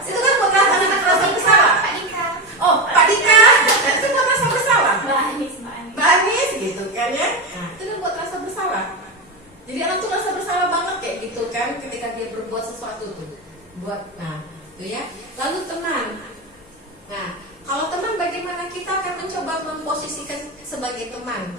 Itu kan buat anak-anak merasa bersalah. Oh, Pak Dika. Itu buat rasa bersalah. Banis gitu kan ya. Nah, itu kan buat rasa bersalah. Jadi anak tuh rasa bersalah banget kayak gitu kan ketika dia berbuat sesuatu tuh. Itu ya. Lalu teman. Nah, kalau teman bagaimana kita akan mencoba memposisikan sebagai teman.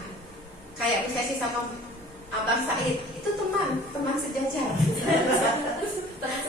Kayak misalnya sih sama Abang Said, itu teman sejajar. Teman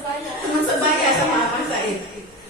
sebaya sama Abang Said.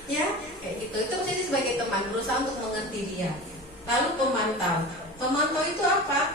Ya, kayak gitu. Itu misalnya sebagai teman, berusaha untuk mengerti dia. Lalu pemantau. Pemantau itu apa?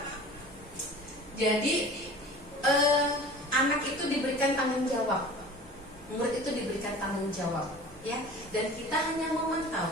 Jadi anak itu diberikan tanggung jawab, murid itu diberikan tanggung jawab, ya. Dan kita hanya memantau.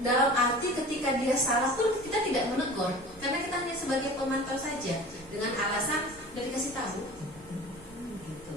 Dalam arti ketika dia salah pun kita tidak menegur, karena kita hanya sebagai pemantau saja, dengan alasan udah dikasih tahu. Gitu.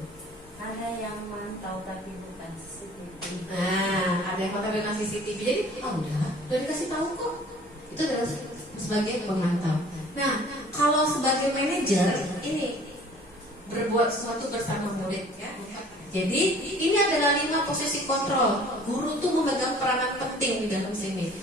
Ada yang mantau tapi bukan CCTV. Nah, ada yang mantau dengan CCTV. Jadi, udah dikasih tahu kok. Itu adalah sebagai pemantau. Nah, kalau sebagai manajer ini berbuat sesuatu bersama murid ya. Jadi ini adalah 5 posisi kontrol. Guru tuh memegang peranan penting di dalam sini.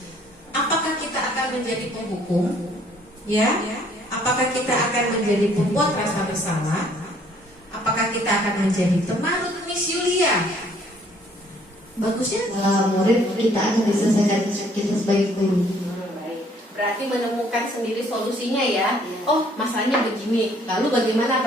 Apakah kita akan menjadi penghukum? Ya. Apakah kita akan menjadi pembuat rasa bersalah? Apakah kita akan menjadi teman Miss Yulia? Bagusnya Murid kita akan diselesaikan kita sebagai guru. baik. Berarti menemukan sendiri solusinya ya. Oh, masalahnya begini. Lalu bagaimana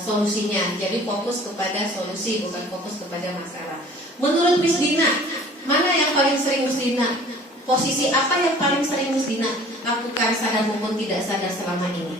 solusinya? Jadi fokus kepada solusi, bukan fokus kepada masalah. Menurut Miss Dina, mana yang paling sering Miss Dina? Posisi apa yang paling sering Miss Dina lakukan sadar maupun tidak sadar selama ini?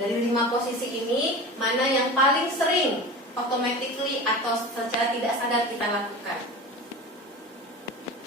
Dari 5 posisi ini, mana yang paling sering automatically atau secara tidak sadar kita lakukan?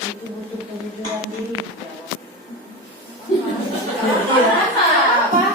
Itu butuh kejujuran diri. Apa?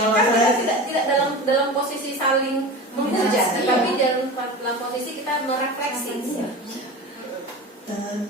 Kalau Kan saya kita tidak dalam posisi saling menghujat, tetapi dalam posisi kita merefleksi.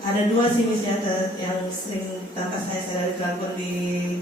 Ada 2 sih Miss ya, yang sering tanpa saya sadari dilakukan di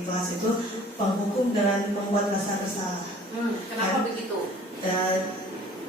kelas itu, penghukum dan membuat rasa bersalah. Kenapa begitu?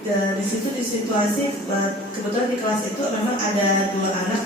Dan di situ di situasi kebetulan di kelas itu memang ada 2 anak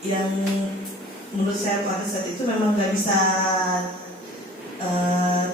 yang menurut saya pada saat itu memang nggak bisa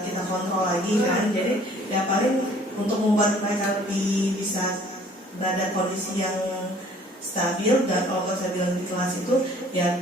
kita kontrol lagi kan. Jadi ya paling untuk membuat mereka lebih bisa berada kondisi yang stabil, dan kalau saya bilang di kelas itu ya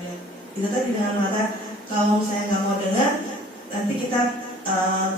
itu tadi dengan mata, kalau saya nggak mau dengar nanti kita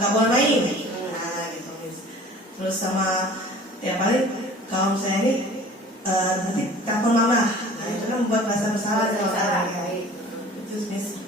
nggak boleh main, nah gitu Miss. Terus sama ya paling kalau saya ini nanti telepon mama, nah itu kan membuat rasa bersalah dan salah ya. Itu Miss.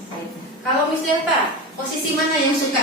Kalau Miss Delta, posisi mana yang suka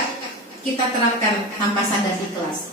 kita terapkan tanpa sadar di kelas?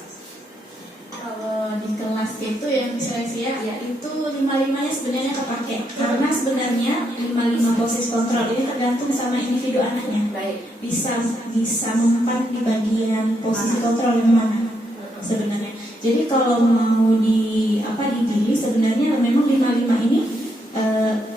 Kalau di kelas itu yang misalnya ya itu 5-5-nya sebenarnya kepake, karena sebenarnya 5-5 posisi kontrol ini tergantung sama individu anaknya. Baik. Bisa mempan di bagian posisi kontrol yang mana sebenarnya. Jadi kalau mau dipilih sebenarnya memang 5-5 ini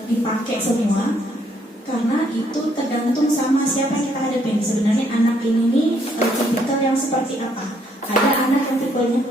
dipakai semua, karena itu tergantung sama siapa yang kita hadapin. Sebenarnya anak ini nih tipikal yang seperti apa. Ada anak yang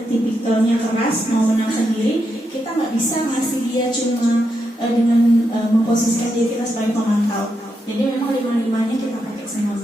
tipikalnya keras, mau menang sendiri, kita nggak bisa ngasih dia cuma dengan memposisikan diri kita sebagai pemantau. Jadi memang 5-5-nya kita pakai semua.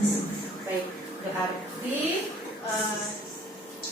Baik, berarti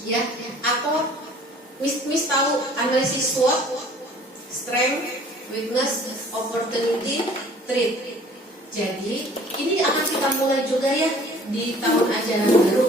ya, atau Miss tahu analisis SWOT, strength, weakness, opportunity, threat. Jadi ini akan kita mulai juga ya di tahun ajaran baru.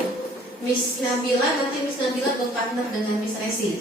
Miss Nabila nanti Miss Nabila berpartner dengan Miss Resi,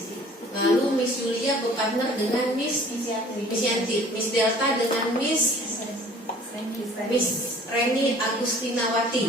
lalu Miss Yulia berpartner dengan Miss Yanti, Miss Delta dengan Miss Reni Agustinawati,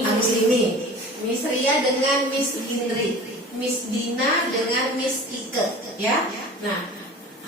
Agustini, Miss Ria dengan Miss Indri, Miss Dina dengan Miss Ike, ya. Nah,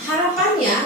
harapannya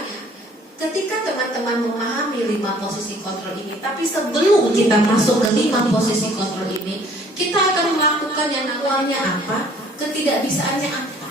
ketika teman-teman memahami 5 posisi kontrol ini, tapi sebelum kita masuk ke 5 posisi kontrol ini, kita akan melakukan yang namanya apa? Ketidakbisaannya apa?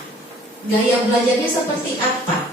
Gaya belajarnya seperti apa?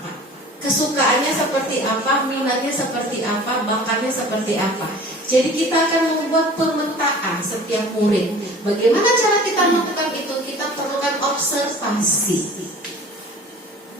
Kesukaannya seperti apa? Minatnya seperti apa? Bakatnya seperti apa? Jadi kita akan membuat pemetaan setiap murid. Bagaimana cara kita melakukan itu? Kita perlukan observasi.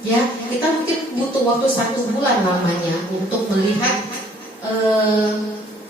Ya, kita mungkin butuh waktu 1 bulan lamanya untuk melihat,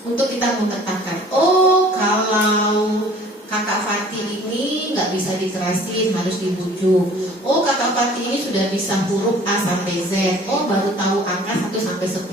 untuk kita memetakan. Oh, kalau kakak Fatih ini nggak bisa dikerasin, harus dibujuk. Oh, kakak Fatih ini sudah bisa huruf A sampai Z. Oh, baru tahu angka 1 sampai 10.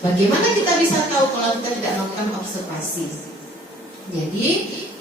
Bagaimana kita bisa tahu kalau kita tidak melakukan observasi? Jadi,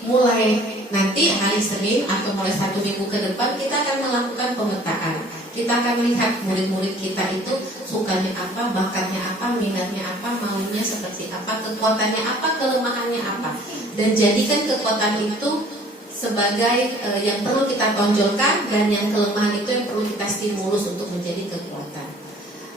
mulai nanti hari Senin atau mulai 1 minggu ke depan kita akan melakukan pemetaan. Kita akan lihat murid-murid kita itu sukanya apa, bakatnya apa, minatnya apa, maunya seperti apa, kekuatannya apa, kelemahannya apa. Dan jadikan kekuatan itu sebagai yang perlu kita tonjolkan, dan yang kelemahan itu yang perlu kita stimulus untuk menjadi kekuatan.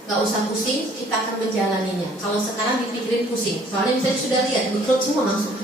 Gak usah pusing, kita akan menjalaninya. Kalau sekarang dipikirin pusing, soalnya misalnya sudah lihat, mikrot semua langsung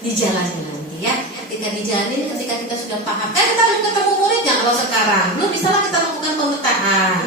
dijalani nanti ya. Ketika dijalani, ketika kita sudah paham, kan kita belum ketemu muridnya. Kalau sekarang belum bisalah kita lakukan pemetaan,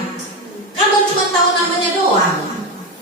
kan baru cuma tahu namanya doang.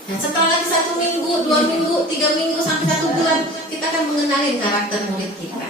Nah, setelah lagi 1 minggu, 2 minggu, 3 minggu sampai 1 bulan, kita akan mengenali karakter murid kita.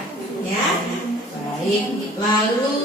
ya. Baik. Lalu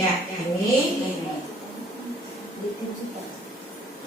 ya ini.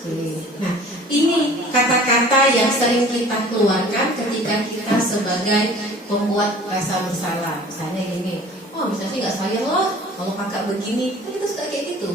Oke. Nah, ini kata-kata yang sering kita keluarkan ketika kita sebagai pembuat rasa bersalah. Misalnya gini, oh misalnya sih nggak sayang loh kalau kakak begini, kan kita suka kayak gitu.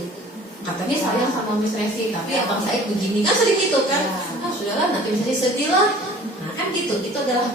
Katanya sayang sama Miss Resi, tapi abang saya begini, kan sering gitu kan. Ah sudahlah, nanti misalnya sedih lah. Nah kan gitu, itu adalah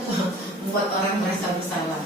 membuat orang merasa bersalah.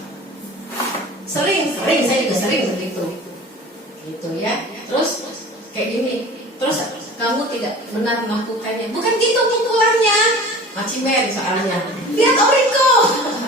Sering, saya juga sering begitu. Gitu ya. Terus kayak gini, terus kamu tidak benar melakukannya. Bukan gitu pukulannya. Macimen soalnya. Lihat Oriko.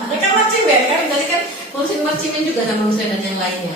Mereka macimen kan, jadi kan ngurusin macimen juga sama Muslim dan yang lainnya.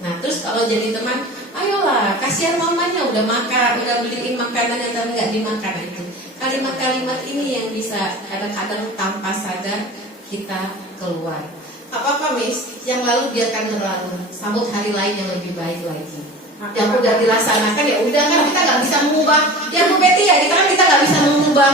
Nah, terus kalau jadi teman, ayolah, kasihan mamanya udah makan, udah beliin makanan yang tapi nggak dimakan itu. Kalimat-kalimat ini yang bisa kadang-kadang tanpa sadar kita keluar. Apa-apa Miss, yang lalu biarkan berlalu. Sambut hari lain yang lebih baik lagi. Yang udah dilaksanakan ya udah kan, kita nggak bisa mengubah. Ya Bu Betty ya, kita nggak bisa mengubah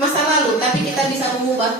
masa lalu, tapi kita bisa mengubah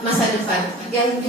masa depan. Yang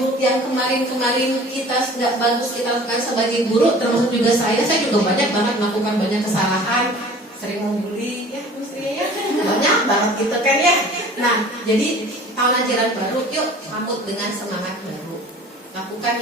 kemarin kita nggak bagus kita lakukan sebagai guru, termasuk juga saya juga banyak banget melakukan banyak kesalahan, sering membuli ya mestinya ya, banyak banget gitu kan ya. Nah jadi tahun ajaran baru, yuk sambut dengan semangat baru. Lakukan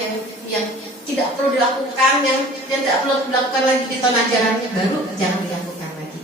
yang tidak perlu dilakukan, yang tidak perlu dilakukan lagi di tahun ajaran baru, jangan dilakukan lagi.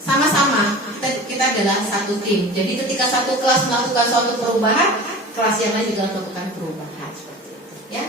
Sama-sama kita adalah satu tim. Jadi ketika satu kelas melakukan suatu perubahan, kelas yang lain juga melakukan perubahan seperti itu, ya.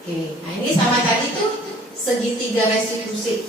Oke, nah ini sama tadi tuh segitiga restitusi,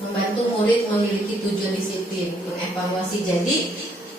membantu murid memiliki tujuan disiplin, mengevaluasi. Jadi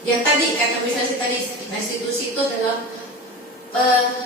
yang tadi kata misalnya tadi restitusi itu adalah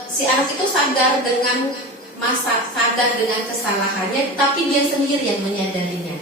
si anak itu sadar dengan sadar dengan kesalahannya, tapi dia sendiri yang menyadarinya.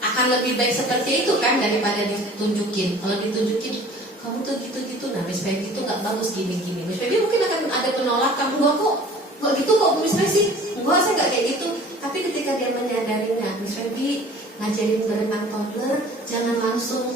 Akan lebih baik seperti itu kan daripada ditunjukin. Kalau ditunjukin kamu tuh gitu-gitu, nah Miss Feby itu nggak bagus gini-gini. Miss Feby mungkin akan ada penolakan, enggak gitu kok Miss Feby, enggak saya nggak kayak gitu. Tapi ketika dia menyadarinya, Miss Feby ngajarin berenang toddler, jangan langsung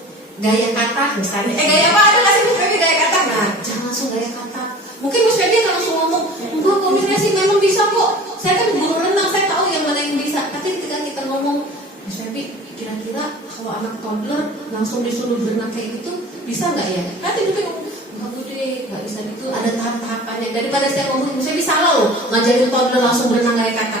gaya kata misalnya. Gaya apa ada nggak sih Miss Feby gaya kata? Nah, jangan langsung gaya kata. Mungkin Miss Feby akan langsung ngomong, enggak kok Miss Feby memang bisa kok. Saya kan guru renang, saya tahu yang mana yang bisa. Tapi ketika kita ngomong, Miss Feby kira-kira kalau anak toddler langsung disuruh berenang kayak gitu bisa nggak ya? Nanti mungkin nggak bude, nggak bisa gitu. Ada tahap-tahapannya. Daripada saya ngomong, Miss Feby salah loh ngajarin toddler langsung berenang gaya kata.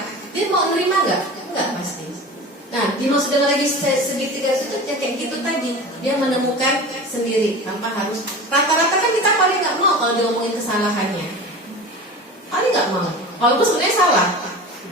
Dia mau nerima nggak? Nggak pasti. Nah, dimaksud dengan lagi segitiga itu ya kayak gitu tadi. Dia menemukan sendiri tanpa harus. Rata-rata kan kita paling nggak mau kalau diomongin kesalahannya. Paling nggak mau. Walaupun sebenarnya salah.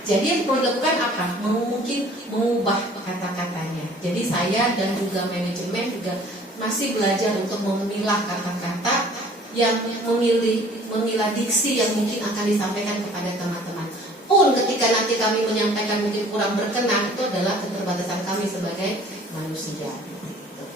Jadi yang perlu dilakukan apa? Mungkin mengubah kata-katanya. Jadi saya dan juga manajemen juga masih belajar untuk memilah kata-kata yang memilah diksi yang mungkin akan disampaikan kepada teman-teman. Pun ketika nanti kami menyampaikan mungkin kurang berkenan, itu adalah keterbatasan kami sebagai manusia.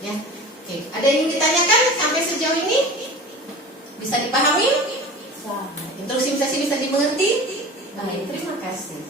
Ya. Oke, ada yang ingin ditanyakan sampai sejauh ini? Bisa dipahami? Instruksi bisa dimengerti? Baik, terima kasih.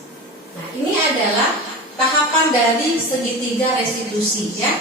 Nah, ini adalah tahapan dari segitiga restitusi ya.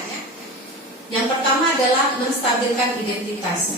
Yang pertama adalah menstabilkan identitas.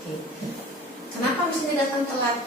Oke. Kenapa mesti datang telat?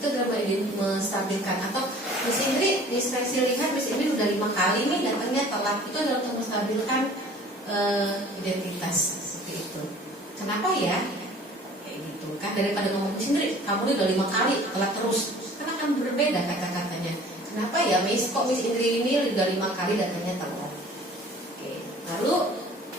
Itu adalah menstabilkan. Atau Miss Indri, Miss Resi lihat Miss Indri udah 5 kali nih datangnya telat. Itu adalah untuk menstabilkan identitas seperti itu. Kenapa ya? Kayak gitu kan, daripada ngomong Miss Indri, kamu udah 5 kali telat terus. Karena kan berbeda kata-katanya. Kenapa ya Miss, kok Miss Indri ini udah 5 kali datangnya telat? Oke. Lalu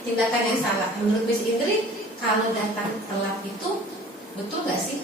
tindakan yang salah menurut Miss Indri, kalau datang telat itu betul nggak sih?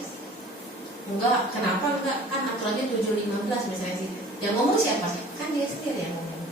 Enggak, kenapa enggak? Kan aturannya 7.15 misalnya sih. Yang ngomong siapa? Kan dia sendiri yang ngomong.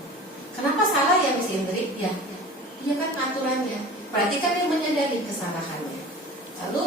Kenapa salah ya Miss Indri? Ya, dia kan aturannya. Berarti kan dia menyadari kesalahannya. Lalu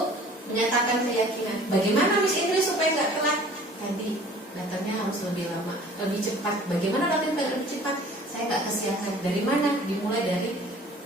menyatakan keyakinan. Bagaimana Miss Indri supaya nggak telat? Tadi datangnya harus lebih lama, lebih cepat. Bagaimana datangnya lebih cepat? Saya nggak kesiangan. Dari mana? Dimulai dari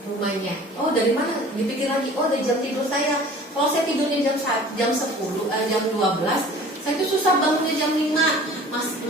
rumahnya. Oh, dari mana? Dipikir lagi. Oh, dari jam tidur saya. Kalau saya tidurnya jam 10, jam 12, saya itu susah bangunnya jam 5.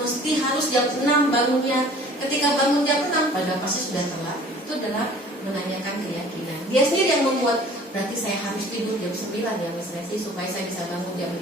Mesti harus jam 6 bangunnya. Ketika bangun jam 6, pada pasti sudah telat. Itu adalah menanyakan keyakinan. Dia sendiri yang membuat. Berarti saya harus tidur jam 9 ya Miss Resi supaya saya bisa bangun jam 5.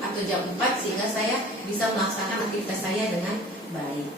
atau jam 4 sehingga saya bisa melaksanakan aktivitas saya dengan baik.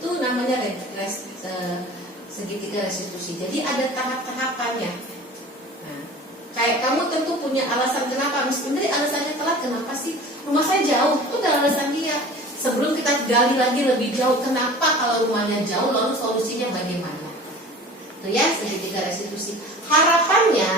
Itu namanya segitiga restitusi. Jadi ada tahap-tahapannya. Nah, kayak kamu tentu punya alasan kenapa. Sebenarnya alasannya telat kenapa sih? Rumah saya jauh, itu udah alasan dia. Sebelum kita gali lagi lebih jauh, kenapa kalau rumahnya jauh, lalu solusinya bagaimana? Itu ya, segitiga restitusi. Harapannya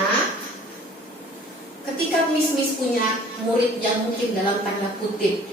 ketika Miss punya murid yang mungkin dalam tanda kutip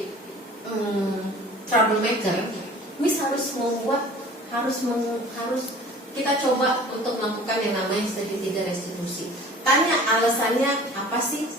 troublemaker, Miss harus kita coba untuk melakukan yang namanya segitiga restitusi. Tanya alasannya apa sih,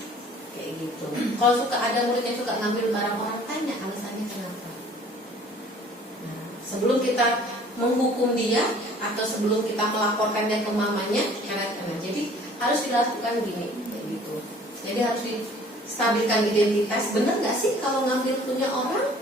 kayak gitu. Kalau suka ada murid yang suka ngambil barang orang, tanya alasannya kenapa. Nah, sebelum kita menghukum dia atau sebelum kita melaporkan dia ke mamanya, karena jadi harus dilakukan gini, kayak gitu. Jadi harus distabilkan identitas. Benar nggak sih kalau ngambil punya orang?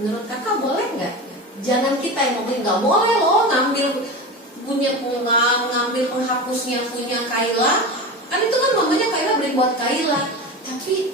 Menurut kakak boleh nggak? Jangan kita yang ngomongin nggak boleh loh ngambil penghapusnya punya Kaila. Kan itu kan mamanya Kaila beli buat Kaila. Tapi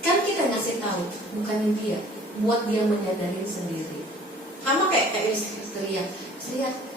kan kita ngasih tahu bukan dia, buat dia menyadari sendiri. Sama kayak Istria,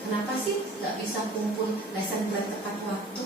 kenapa sih nggak bisa kumpul lesan berat tepat waktu?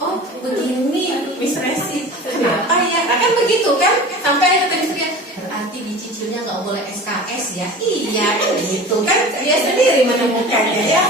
Oh begini, Miss Resi, kenapa ya? Kan begitu kan? Sampai kata Miss Ria, berarti dicicilnya nggak boleh SKS ya? Iya, gitu kan? Dia sendiri menemukannya ya.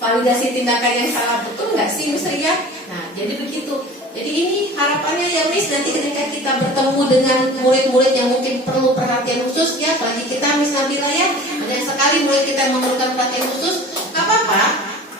Validasi tindakan yang salah betul nggak sih Miss Ria? Nah, jadi begitu. Jadi ini harapannya ya Miss, nanti ketika kita bertemu dengan murid-murid yang mungkin perlu perhatian khusus ya, bagi kita Miss Nabila ya, banyak sekali murid kita yang memerlukan perhatian khusus, nggak apa-apa,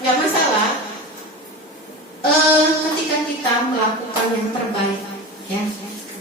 nggak masalah. Ketika kita melakukan yang terbaik, ya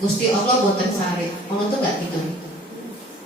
Gusti Allah boten sare, Allah tuh nggak gitu.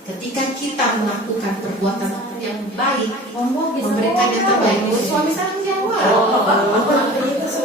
Ketika kita melakukan perbuatan yang baik, memberikan yang terbaik, suami saya jawab.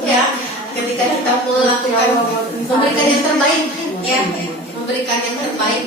Ya, ketika kita melakukan memberikan yang terbaik, ya memberikan yang terbaik,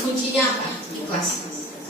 kuncinya apa? Ikhlas.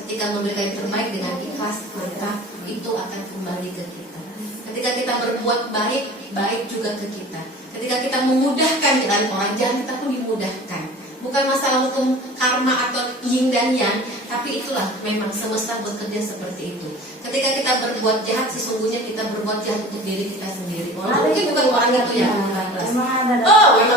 Ketika memberikan yang terbaik dengan ikhlas, maka itu akan kembali ke kita. Ketika kita berbuat baik, baik juga ke kita. Ketika kita memudahkan jalan orang, jangan kita pun dimudahkan. Bukan masalah hukum karma atau yin dan yang, tapi itulah memang semesta bekerja seperti itu. Ketika kita berbuat jahat, sesungguhnya kita berbuat jahat untuk diri kita sendiri. Mungkin bukan orang itu yang memang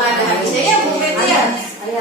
ada hadisnya ya, mungkin ya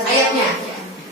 ayatnya.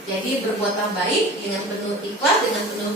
Jadi berbuatlah baik dengan penuh ikhlas, dengan penuh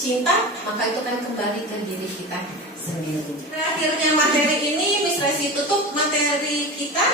cinta, maka itu akan kembali ke diri kita sendiri. Akhirnya materi ini Miss Resi tutup materi kita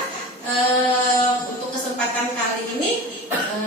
untuk kesempatan kali ini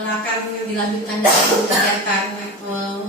akan dilanjutkan dengan kegiatan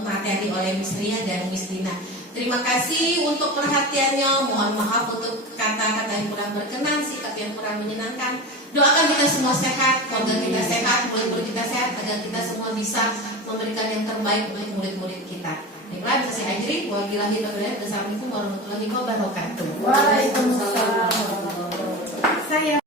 materi oleh Miss Ria dan Miss Dina. Terima kasih untuk perhatiannya. Mohon maaf untuk kata-kata yang kurang berkenan, sikap yang kurang menyenangkan. Doakan kita semua sehat, keluarga kita sehat, murid-murid kita sehat, agar kita semua bisa memberikan yang terbaik untuk murid-murid kita. Baiklah, bisa saya akhiri. Wassalamualaikum warahmatullahi wabarakatuh. Waalaikumsalam. Saya